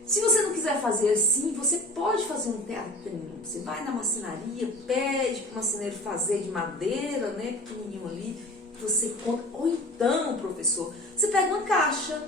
Se você não quiser fazer assim, você pode fazer um teatrinho. Você vai na marcenaria, pede para o marceneiro fazer de madeira, né, pequenininho ali, você conta. Ou então, professor, você pega uma caixa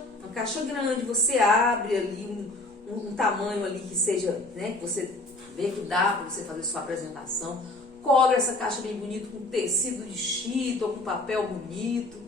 grande, você abre ali um tamanho ali que seja, né, que você vê que dá para você fazer sua apresentação, cobre essa caixa bem bonito com tecido de chita ou com papel bonito,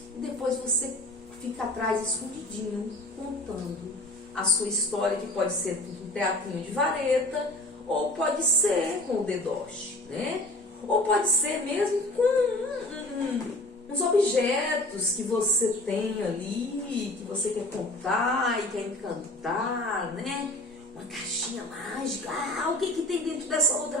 e depois você fica atrás escondidinho contando a sua história, que pode ser um teatrinho de vareta, ou pode ser com o dedoche, né? Ou pode ser mesmo com uns objetos que você tem ali, que você quer contar e quer encantar, né? Uma caixinha mágica. O que tem dentro dessa outra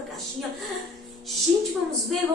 caixinha? Gente, vamos ver.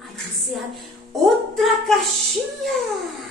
Aí você abre outra caixinha!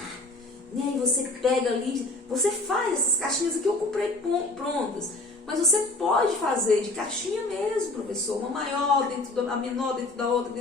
E aí você pega ali, você faz essas caixinhas aqui, eu comprei prontas. Mas você pode fazer de caixinha mesmo, professor. Uma maior, a menor dentro da outra,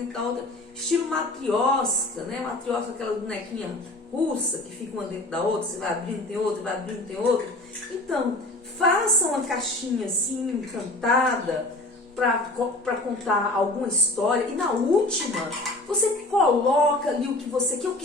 estilo matriosca, né? Matriosca, aquela bonequinha russa, que fica uma dentro da outra, você vai abrindo, tem outra, vai abrindo, tem outra. Então, faça uma caixinha assim, encantada, para contar alguma história, e na última você coloca ali o que você quer. O que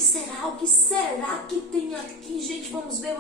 será que tem aqui, gente? Vamos ver.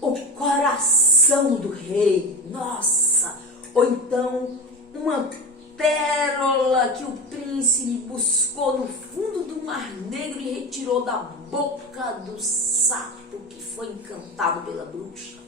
O coração do rei, nossa! Ou então uma pérola que o príncipe buscou no fundo do Mar Negro e retirou da boca do sapo que foi encantado pela bruxa,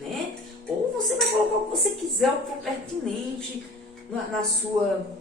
né? Ou você vai colocar o que você quiser, o que for pertinente na sua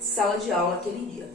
sala de aula aquele dia.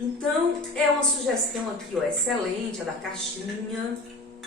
Então, é uma sugestão aqui, ó, excelente, a da caixinha.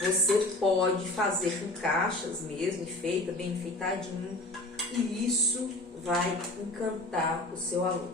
Você pode fazer com caixas mesmo, bem enfeitadinho, e isso vai encantar o seu aluno.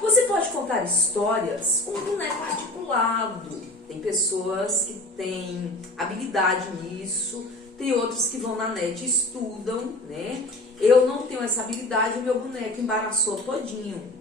Você pode contar histórias com um boneco articulado. Tem pessoas que têm habilidade nisso, tem outros que vão na net e estudam, né? Eu não tenho essa habilidade, o meu boneco embaraçou todinho.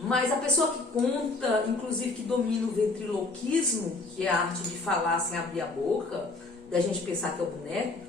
Mas a pessoa que conta, inclusive que domina o ventriloquismo, que é a arte de falar sem abrir a boca, da gente pensar que é o boneco,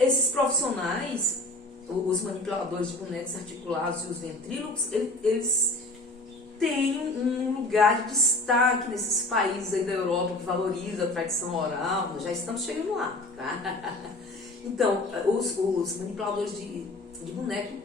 esses profissionais, os manipuladores de bonecos articulados e os ventrílocos, eles têm um lugar de destaque nesses países aí da Europa que valoriza a tradição oral. Nós já estamos chegando lá, tá? Então, os manipuladores de boneco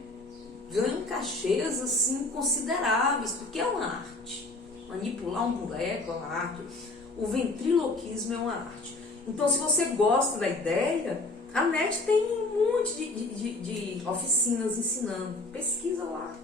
ganham cachês assim consideráveis, porque é uma arte. Manipular um boneco é uma arte. O ventriloquismo é uma arte. Então, se você gosta da ideia, a NET tem um monte de oficinas ensinando. Pesquisa lá.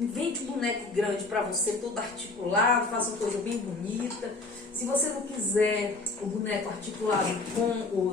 Invente um boneco grande para você, todo articulado, faça uma coisa bem bonita. Se você não quiser o boneco articulado com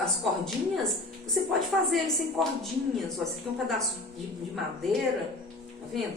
as cordinhas, você pode fazer ele sem cordinhas. Ó, você tem um pedaço de madeira, tá vendo?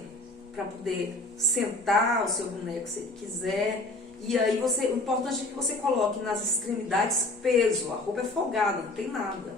Para poder sentar o seu boneco se ele quiser. E aí o importante é que você coloque nas extremidades peso. A roupa é folgada, não tem nada.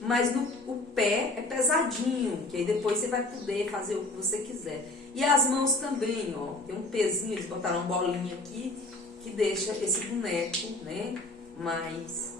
Mas o pé é pesadinho, que aí depois você vai poder fazer o que você quiser. E as mãos também, ó. Tem um pezinho, eles botaram uma bolinha aqui, que deixa esse boneco, né, mais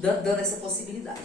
dando essa possibilidade.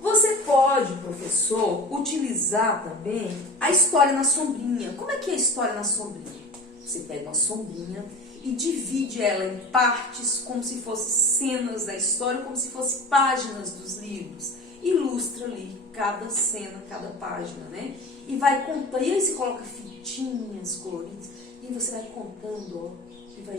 Você pode, professor, utilizar também a história na sombrinha. Como é que é a história na sombrinha? Você pega uma sombrinha e divide ela em partes, como se fossem cenas da história, como se fossem páginas dos livros. Ilustra ali cada cena, cada página, né? E vai contando, e aí você coloca fitinhas coloridas, e você vai contando, ó, e vai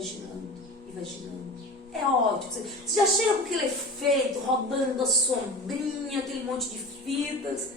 girando, e vai girando. É ótimo. Você já chega com aquele efeito, rodando a sombrinha, aquele monte de fitas.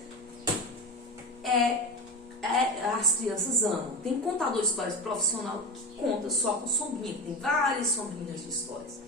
As crianças amam. Tem um contador de histórias profissional que conta só com sombrinha, tem várias sombrinhas de histórias.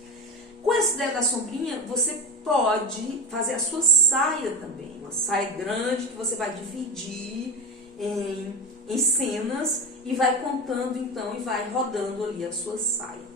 Com essa ideia da sombrinha, você pode fazer a sua saia também. Uma saia grande que você vai dividir em cenas e vai contando então e vai rodando ali a sua saia.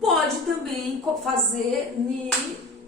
Pode também fazer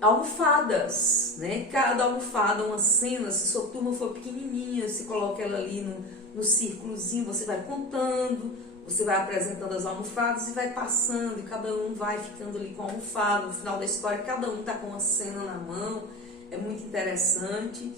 almofadas, né? Cada almofada, uma cena, se sua turma for pequenininha, você coloca ela ali no círculozinho, você vai contando, você vai apresentando as almofadas e vai passando, e cada um vai ficando ali com a almofada. No final da história, cada um está com uma cena na mão, é muito interessante.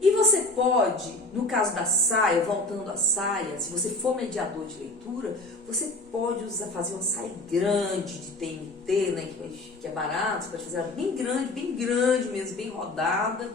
E você pode, no caso da saia, voltando à saia, se você for mediador de leitura, você pode fazer uma saia grande de TNT, né, que é barato, você pode fazer ela bem grande mesmo, bem rodada.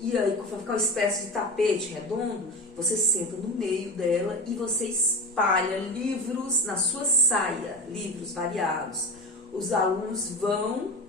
E aí, vai ficar uma espécie de tapete redondo, você senta no meio dela e você espalha livros na sua saia, livros variados. Os alunos vão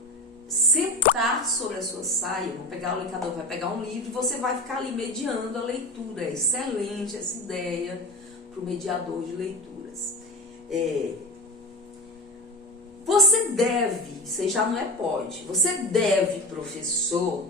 sentar sobre a sua saia, cada um vai pegar um livro e você vai ficar ali mediando a leitura. É excelente essa ideia para o mediador de leituras. Você deve, você já não pode, você deve, professor,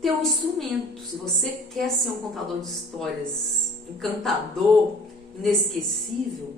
ter um instrumento. Se você quer ser um contador de histórias encantador, inesquecível,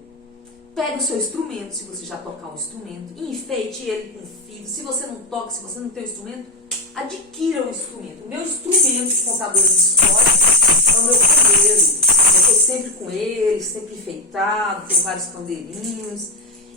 pega o seu instrumento, se você já tocar um instrumento, e enfeite ele com fio. Se você não toca, se você não tem um instrumento, adquira um instrumento. O meu instrumento de contadora de histórias é o meu pandeiro. Eu estou sempre com ele, sempre enfeitado, tem vários pandeirinhos.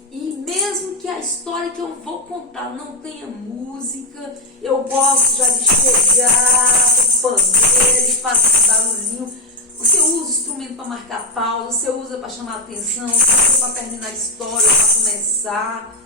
E mesmo que a história que eu vou contar não tenha música, eu gosto já de chegar com o pandeiro e fazer esse barulhinho. Você usa o instrumento para marcar pausa, você usa para chamar atenção, você usa para terminar a história, para começar.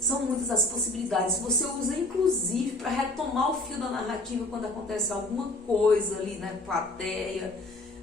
São muitas as possibilidades. Você usa, inclusive, para retomar o fio da narrativa quando acontece alguma coisa ali na plateia,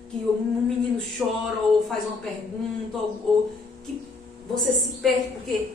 que um menino chora ou faz uma pergunta, ou que você se perde, porque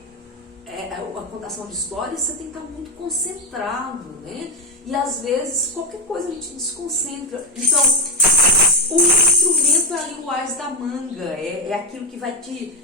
a contação de histórias você tem que estar muito concentrado, né? E às vezes qualquer coisa a gente desconcentra. Então, o instrumento é ali o ás da manga, é aquilo que vai te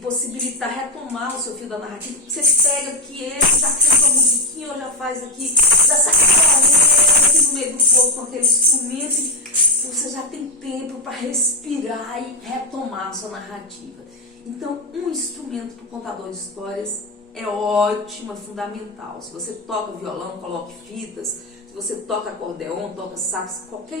possibilitar retomar o seu fio da narrativa. Você pega aqui ele, já canta a musiquinha, ou já faz aqui, já sai correndo aqui no meio do fogo com aquele instrumento, e você já tem tempo para respirar e retomar a sua narrativa. Então, um instrumento para o contador de histórias é ótimo, é fundamental. Se você toca violão, coloque fitas. Se você toca acordeon, toca sax, qualquer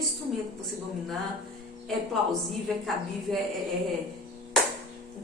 instrumento que você dominar é plausível, é cabível, é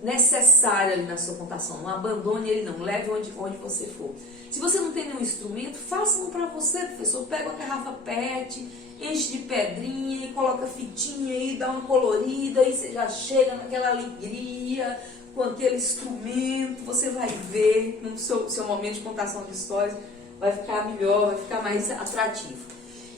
necessário ali na sua contação. Não abandone ele não, leve onde você for. Se você não tem nenhum instrumento, faça um para você, professor. Pega uma garrafa PET, enche de pedrinha e coloca fitinha aí, dá uma colorida, aí você já chega naquela alegria com aquele instrumento. Você vai ver no seu momento de contação de histórias, vai ficar melhor, vai ficar mais atrativo.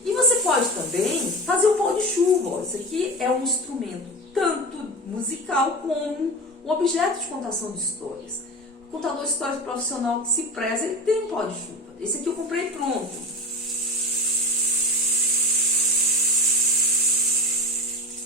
E você pode também fazer o pau de chuva. Isso aqui é um instrumento tanto musical como um objeto de contação de histórias. O contador de histórias profissional que se preza, ele tem um pau de chuva. Esse aqui eu comprei pronto.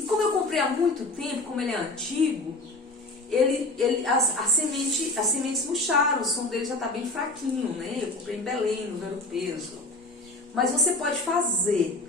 E como eu comprei há muito tempo, como ele é antigo, as sementes murcharam, o som dele já está bem fraquinho, né? Eu comprei em Belém, no Vero Peso. Mas você pode fazer.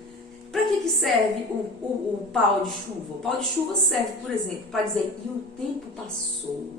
Para que serve o pau de chuva? O pau de chuva serve, por exemplo, para dizer, e o tempo passou.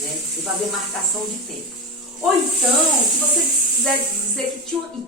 Né? Você vai ver marcação de tempo. Ou então, se você quiser dizer que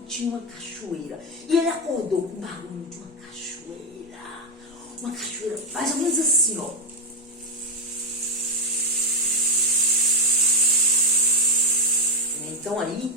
tinha uma cachoeira, e ele acordou com o barulho de uma cachoeira mais ou menos assim, ó. Então aí,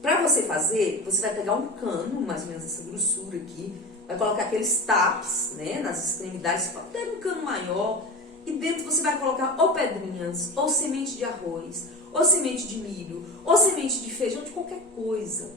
para você fazer, você vai pegar um cano, mais ou menos essa grossura aqui, vai colocar aqueles taps, né, nas extremidades, até um cano maior, e dentro você vai colocar ou pedrinhas, ou semente de arroz, ou semente de milho, ou semente de feijão, de qualquer coisa.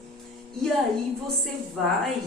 E aí você vai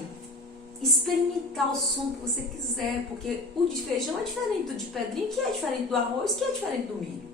experimentar o som que você quiser, porque o de feijão é diferente do de pedrinha, que é diferente do arroz, que é diferente do milho.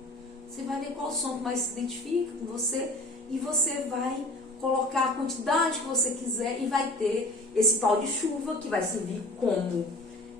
Você vai ver qual som que mais se identifica com você e você vai colocar a quantidade que você quiser e vai ter esse pau de chuva que vai servir como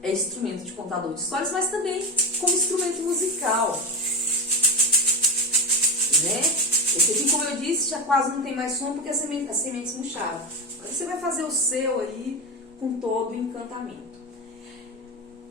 instrumento de contador de histórias, mas também como instrumento musical, né? Esse aqui, como eu disse, já quase não tem mais som porque as sementes murcharam. Mas você vai fazer o seu aí com todo o encantamento.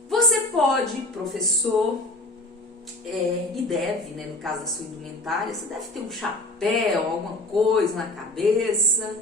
Você pode, professor, e deve, né, no caso da sua indumentária, você deve ter um chapéu, alguma coisa na cabeça,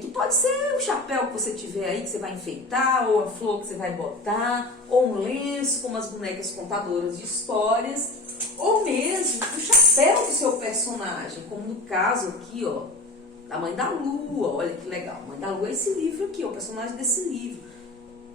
que pode ser o chapéu que você tiver aí, que você vai enfeitar, ou a flor que você vai botar, ou um lenço, como as bonecas contadoras de histórias, ou mesmo o chapéu do seu personagem, como no caso aqui, ó, da Mãe da Lua. Olha que legal, Mãe da Lua é esse livro aqui, ó, o personagem desse livro.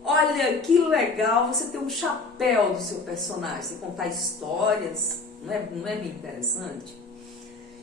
Olha que legal você ter um chapéu do seu personagem, você contar histórias, não é bem interessante?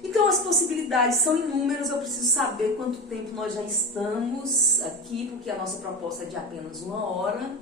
Então as possibilidades são inúmeras, eu preciso saber quanto tempo nós já estamos aqui, porque a nossa proposta é de apenas 1 hora.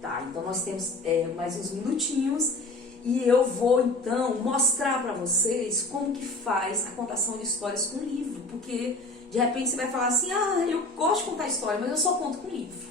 Tá, então nós temos mais uns minutinhos e eu vou então mostrar para vocês como que faz a contação de histórias com livro, porque de repente você vai falar assim, eu gosto de contar história, mas eu só conto com livro,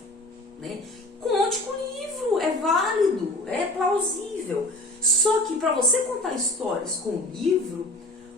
né? Conte com livro, é válido, é plausível. Só que para você contar histórias com livro,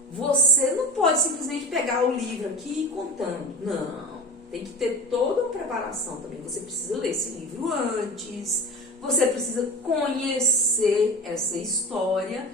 você não pode simplesmente pegar o livro aqui e ir contando. Não, tem que ter toda uma preparação também. Você precisa ler esse livro antes, você precisa conhecer essa história,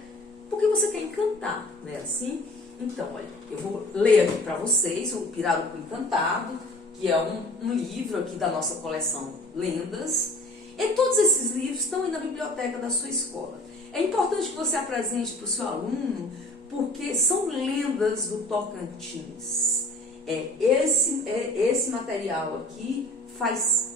porque você quer encantar, né? Assim? Então, olha, eu vou ler aqui para vocês o Pirarucu Encantado, que é um livro aqui da nossa coleção Lendas. E todos esses livros estão aí na biblioteca da sua escola. É importante que você apresente para o seu aluno, porque são lendas do Tocantins. Esse material aqui faz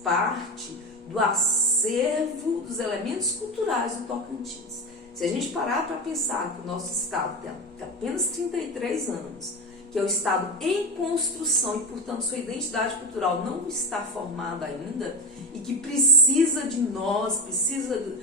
parte do acervo dos elementos culturais do Tocantins. Se a gente parar para pensar que o nosso estado tem apenas 33 anos, que é o estado em construção e, portanto, sua identidade cultural não está formada ainda e que precisa de nós, precisa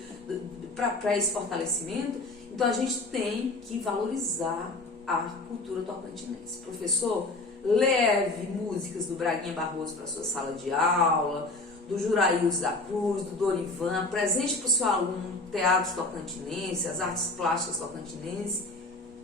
para esse fortalecimento, então a gente tem que valorizar a cultura tocantinense. Professor, leve músicas do Braguinha Barroso para a sua sala de aula, do Juraildes da Cruz, do Dorivan, apresente para o seu aluno teatros tocantinenses, as artes plásticas tocantinenses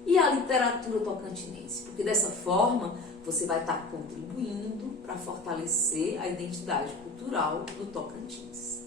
e a literatura tocantinense, porque dessa forma você vai estar contribuindo para fortalecer a identidade cultural do Tocantins.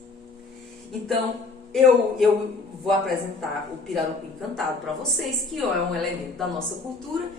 Então, eu vou apresentar o Pirarucu Encantado para vocês, que é um elemento da nossa cultura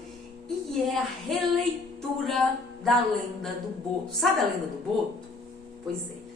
e é a releitura da lenda do boto. Sabe a lenda do boto? Pois é.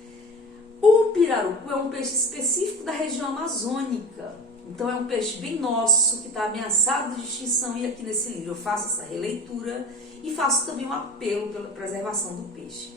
O pirarucu é um peixe específico da região amazônica. Então é um peixe bem nosso, que está ameaçado de extinção, e aqui nesse livro eu faço essa releitura e faço também um apelo pela preservação do peixe.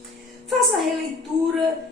Faço a releitura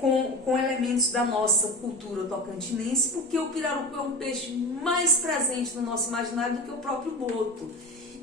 com elementos da nossa cultura tocantinense, porque o pirarucu é um peixe mais presente no nosso imaginário do que o próprio boto.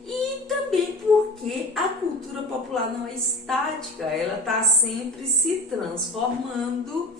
E também porque a cultura popular não é estática, ela está sempre se transformando.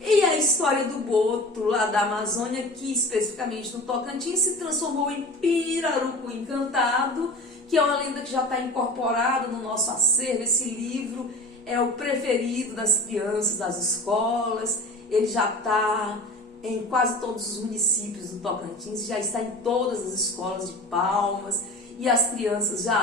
E a história do boto lá da Amazônia, aqui especificamente no Tocantins, se transformou em Pirarucu Encantado, que é uma lenda que já está incorporada no nosso acervo. Esse livro é o preferido das crianças, das escolas, ele já está em quase todos os municípios do Tocantins, já está em todas as escolas de Palmas, e as crianças já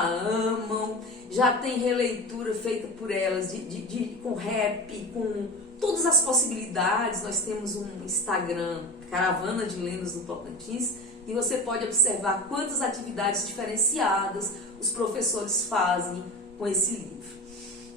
amam, já tem releitura feita por elas com rap, com todas as possibilidades. Nós temos um Instagram, Caravana de Lendas do Tocantins, e você pode observar quantas atividades diferenciadas os professores fazem com esse livro.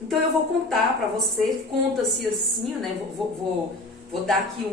Então eu vou contar para você, conta-se assim, né? Vou dar aqui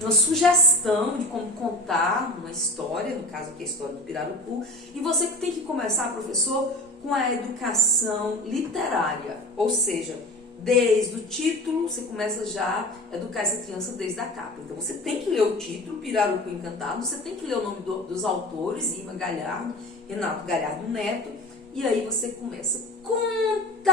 uma sugestão de como contar uma história, no caso aqui a história do pirarucu, e você tem que começar, professor, com a educação literária, ou seja, Desde o título, você começa já a educar essa criança desde a capa. Então, você tem que ler o título, Pirarucu Encantado, você tem que ler o nome dos autores, Irma Galhardo, Renato Galhardo Neto, e aí você começa. Conta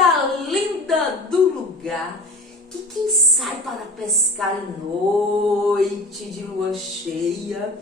a lenda do lugar que quem sai para pescar em noite de lua cheia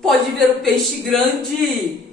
pode ver o peixe grande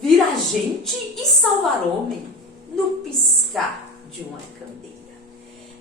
virar gente e salvar homem no piscar de uma candeia.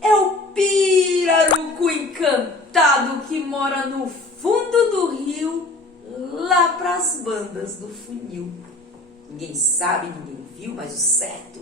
É o pirarucu encantado que mora no fundo do rio, lá pras bandas do funil. Ninguém sabe, ninguém viu, mas o certo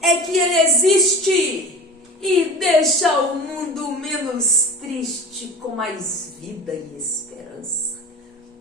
é que ele existe e deixa o mundo menos triste, com mais vida e esperança.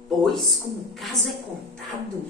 Pois, como o caso é contado,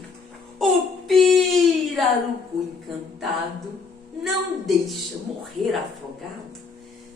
o pirarucu encantado não deixa morrer afogado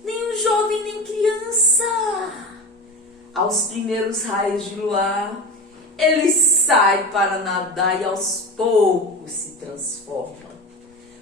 nem um jovem nem criança. Aos primeiros raios de luar, ele sai para nadar e aos poucos se transforma.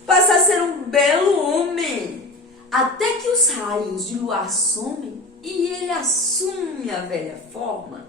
Passa a ser um belo homem, até que os raios de luar somem e ele assume a velha forma.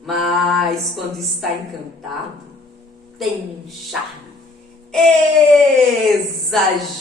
Mas quando está encantado, tem um charme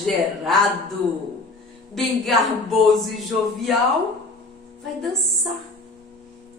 exagerado. Bem garboso e jovial, vai dançar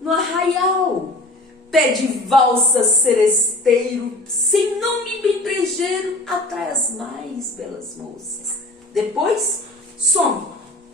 no arraial. Pede valsa seresteiro, sem nome bem brejeiro, atrai as mais belas moças. Depois, some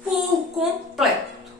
por completo.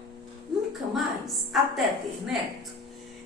Nunca mais, até ter neto.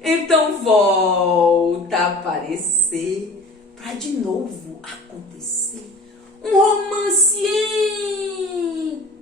Então volta a aparecer, pra de novo acontecer um romance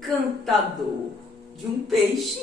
encantador de um peixe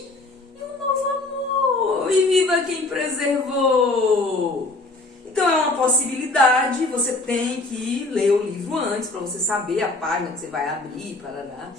e um novo amor. E viva quem preservou! Então é uma possibilidade, você tem que ler o livro antes para você saber a página que você vai abrir, parará.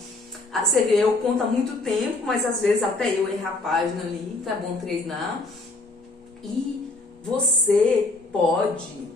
Você vê, eu conto há muito tempo, mas às vezes até eu erro a página ali, então é bom treinar. E você pode,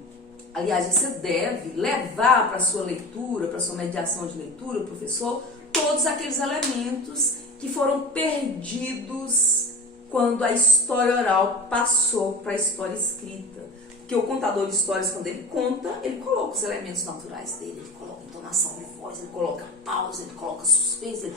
aliás, você deve levar para a sua leitura, para a sua mediação de leitura, professor, todos aqueles elementos que foram perdidos quando a história oral passou para a história escrita. Porque o contador de histórias, quando ele conta, ele coloca os elementos naturais dele, ele coloca entonação de voz, ele coloca pausa, ele coloca suspense,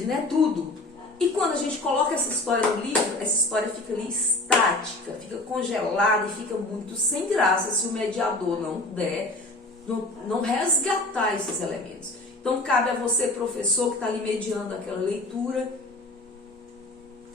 né, tudo. E quando a gente coloca essa história no livro, essa história fica ali estática, fica congelada e fica muito sem graça se o mediador não resgatar esses elementos. Então cabe a você, professor, que está ali mediando aquela leitura,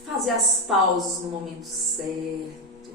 fazer as pausas no momento certo,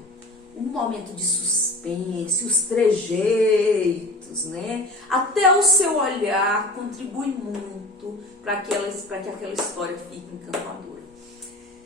um momento de suspense, os trejeitos, né? Até o seu olhar contribui muito para que aquela história fique encantadora.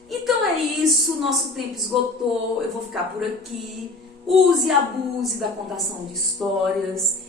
Então é isso, nosso tempo esgotou, eu vou ficar por aqui. Use e abuse da contação de histórias,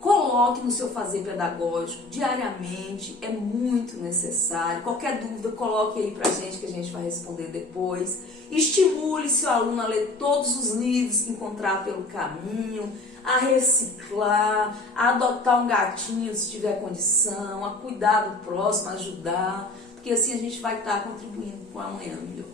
coloque no seu fazer pedagógico diariamente, é muito necessário. Qualquer dúvida, coloque aí pra gente que a gente vai responder depois. Estimule seu aluno a ler todos os livros que encontrar pelo caminho, a reciclar, a adotar um gatinho se tiver condição, a cuidar do próximo, a ajudar, porque assim a gente vai estar contribuindo com amanhã melhor.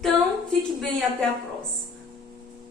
Então, fique bem e até a próxima.